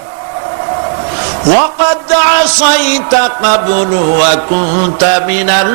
ওয়াকাদ আসাইতা ক্বাবলু ওয়া কুনতা মিনাল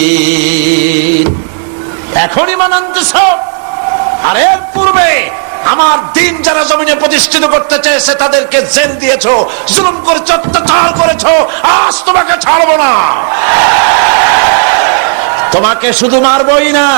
মুফসিদিন, এখন ঈমান আনতেছ, আর এর পূর্বে আমার দিন যারা জমিনে প্রতিষ্ঠিত করতে চেয়েছে তাদেরকে জেল দিয়েছো, জুলুম করেছো, অত্যাচার করেছো, আজ তোমাকে ছাড়বো না। তোমাকে শুধু মারবই না,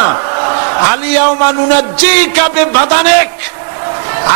আলিয়াউমা নুনাজ্জিকা বিবাদানিক,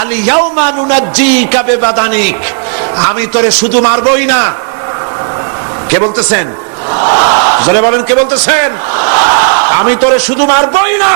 আলিয়াউমা নুনাজ্জিকা বিবাদানিক, আমি তোরে শুধু মারবই না। কে বলতেছেন? জোরে বলেন, কে বলতেছেন? আমি তোরে শুধু মারবই না,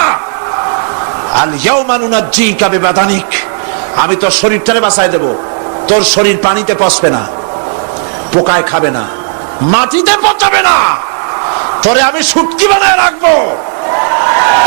আল ইয়াউমা নুনাজ্জিকা বিবাদানিক, আমি তোর শরীরটারে বাঁচায় দেব, তোর শরীর পানিতে পচবে না, পোকায় খাবে না, মাটিতে পচাবে না, তোরে আমি শুটকি বানায় রাখবো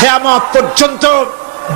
কিয়ামত পর্যন্ত।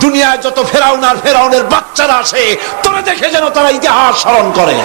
দুনিয়ায় যত ফেরাউন আর ফেরাউনের বাচ্চারা আসে, তোরে দেখে যেন তারা ইতিহাস স্মরণ করে।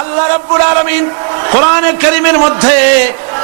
আল্লাহ রাব্বুল আলামিন কোরআনে কারীমের মধ্যে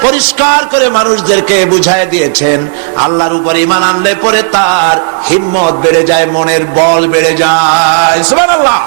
পরিষ্কার করে মানুষদেরকে বুঝায় দিয়েছেন, আল্লাহর উপর ঈমান আনলে পরে তার হিম্মত বেড়ে যায়, মনের বল বেড়ে যায়। সুবহানাল্লাহ।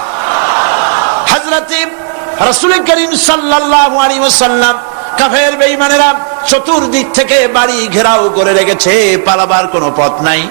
হযরত রাসূল করিম সাল্লাল্লাহু আলাইহি ওয়াসাল্লাম কাফের বেঈমানেরা চতুর্দিক থেকে বাড়ি ঘেরাও করে রেখেছে, পালাবার কোনো পথ নাই।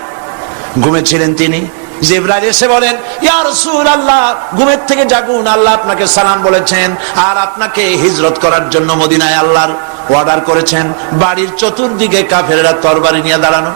ঘুমেছিলেন তিনি, জিবরাইল এসে বলেন, ইয়া রাসূলুল্লাহ, ঘুমের থেকে জাগুন, আল্লাহ আপনাকে সালাম বলেছেন, আর আপনাকে হিজরত করার জন্য মদিনায় আল্লাহর অর্ডার করেছেন। বাড়ির চতুর্দিকে কাফেররা তরবারি নিয়ে দাঁড়ানো।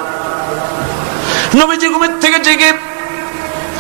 নবীজি ঘুমের থেকে জেগে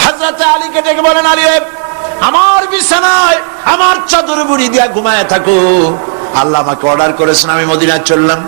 হযরত আলীকে ডেকে বলেন, আলী, আমার বিছানায় আমার চাদর মুড়ি দিয়া ঘুমায় থাকো, আল্লাহ আমাকে অর্ডার করেছেন, আমি মদিনায় চললাম।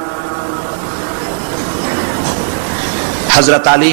হযরত আলী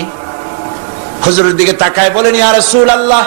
হুজুরের দিকে তাকায় বলেন, ইয়া রাসূলুল্লাহ,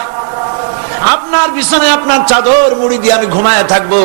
আপনার বিছানায় আপনার চাদর মুড়ি দিয়ে আমি ঘুমায় থাকবো,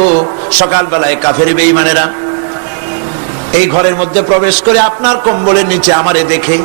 সকালবেলায় কাফের বেঈমানেরা এই ঘরের মধ্যে প্রবেশ করে আপনার কম্বলের নিচে আমারে দেখে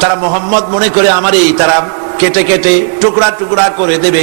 তারা মোহাম্মদ মনে করে আমারই তারা কেটে কেটে টুকরা টুকরা করে দেবে।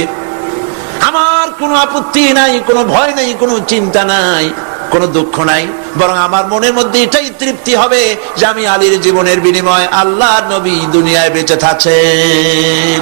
আমার কোনো আপত্তি নাই, কোনো ভয় নাই, কোনো চিন্তা নাই, কোনো দুঃখ নাই, বরং আমার মনের মধ্যে এটাই তৃপ্তি হবে যে আমি আলীর জীবনের বিনিময়ে আল্লাহর নবী দুনিয়ায় বেঁচে থাকেন।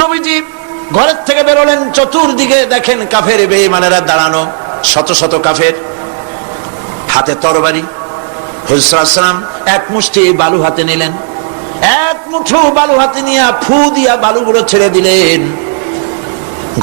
নবীজি ঘরের থেকে বেরোলেন, চতুর্দিকে দেখেন কাফের বেঈমানেরা দাঁড়ানো, শত শত কাফের, হাতে তরবারি। হুজুর সাল্লাল্লাহু আলাইহি ওয়াসাল্লাম এক মুষ্টি বালু হাতে নিলেন, এক মুঠো বালু হাতে নিয়ে ফু দিয়া বালুগুলো ছেড়ে দিলেন।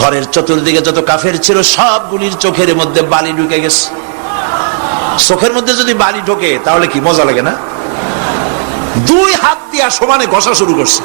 ঘরের চতুর্দিকে যত কাফের ছিল সবগুলির চোখের মধ্যে বালি ঢুকে গেছে। চোখের মধ্যে যদি বালি ঢোকে তাহলে কি মজা লাগে না? দুই হাত দিয়া সমানে ঘষা শুরু করছে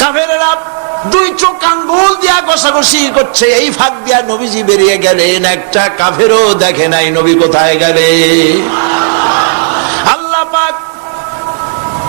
কাফেরেরা, দুই চোখ আঙ্গুল দিয়া ঘষাঘষি করছে। এই ফাঁক দিয়া নবীজি বেরিয়ে গেলেন, একটা কাফেরও দেখে নাই নবী কোথায় গেলে। আল্লাহ পাক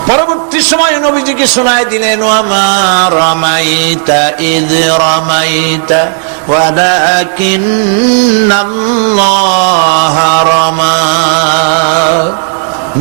পরবর্তী সময় নবীজিকে শোনায় দিলেন, ওয়ামা রামাইতা ইয রামাইতা ওয়ালাকিন্নাল্লাহ রামা।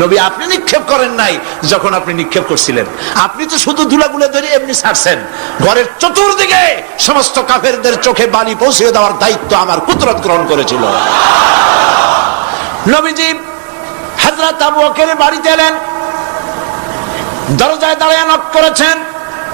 নবী আপনি নিক্ষেপ করেন নাই, যখন আপনি নিক্ষেপ করছিলেন আপনি তো শুধু ধুলাগুলো ধরে এমনি ছাড়ছেন, ঘরের চতুর্দিকে সমস্ত কাফেরদের চোখে বালি পৌঁছে দেওয়ার দায়িত্ব আমার কুদরত গ্রহণ করেছিল। নবীজি হযরত আবু বকরের বাড়িতে এলেন, দরজায় দাঁড়িয়ে নক করেছেন,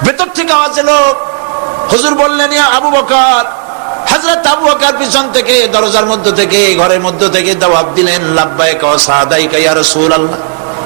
ভেতর থেকে আওয়াজ এলো। হুজুর বললেন, ইয়া আবু বকর। হযরত আবু বকর পিছন থেকে দরজার মধ্য থেকে ঘরের মধ্য থেকে জবাব দিলেন, লাব্বাইকা ওয়া সাদাইকা ইয়া রাসূলুল্লাহ।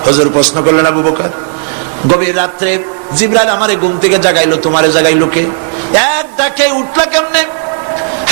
হুজুর প্রশ্ন করলেন, আবু বকর, গভীর রাত্রে জিবরাইল আমারে ঘুম থেকে জাগাইলো, তোমারে জাগাইলো কে? এক ডাকে উঠলা কেমনে?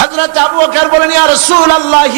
হযরত আবু বকর বলেন, ইয়া রাসূলুল্লাহ,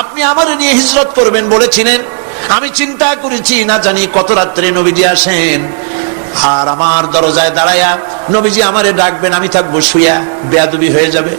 আপনি আমারে নিয়ে হিজরত করবেন বলেছিলেন, আমি চিন্তা করেছি না জানি কত রাত্রে নবীজি আসেন, আর আমার দরজায় দাঁড়ায়া নবীজি আমারে ডাকবেন, আমি থাকবো শুয়া, বেয়াদবি হয়ে যাবে।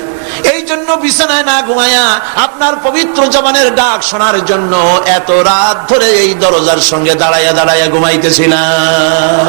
এই জন্য বিছানায় না ঘুমায়া আপনার পবিত্র জবানের ডাক শোনার জন্য এত রাত ধরে এই দরজার সঙ্গে দাঁড়ায়া দাঁড়ায়া ঘুমাইতেছিলাম।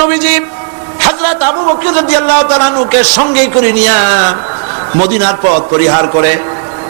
নবীজি হযরত আবু বকর রাদিয়াল্লাহু তাআলা আনহুকে সঙ্গে করে নিয়া মদিনার পথ পরিহার করে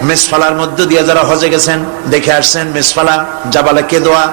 মেসফালার মধ্য দিয়ে, যারা হজে গেছেন দেখে আসছেন, মেসফালা জাবালে কেদোয়া,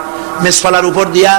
মেসফালার উপর দিয়া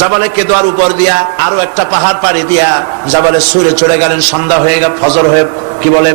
জাবালে কেদোয়ার উপর দিয়া আরো একটা পাহাড় পাড়ি দিয়া জাবালে সুরে চড়ে গেলেন। সন্ধ্যা হয়ে গেল, ফজর হয়ে কি বলে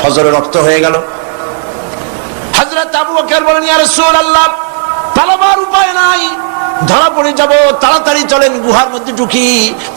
ফজরের রক্ত হয়ে গেল। হযরত আবু বকর বলেন, ইয়া রাসূলুল্লাহ, পালাবার উপায় নাই, ধরা পড়ে যাব, তাড়াতাড়ি চলেন গুহার মধ্যে ঢুকি।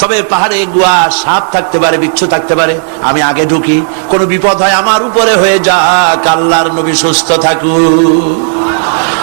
তবে পাহাড়ে গুহা, সাপ থাকতে পারে, বিচ্ছু থাকতে পারে, আমি আগে ঢুকি, কোনো বিপদ হয় আমার উপরে হয়ে যাক, আল্লাহর নবী সুস্থ থাকুক।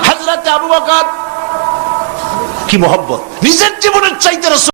হযরত আবু বকর কি মহব্বত, নিজের জীবনের চাইতে রাসূল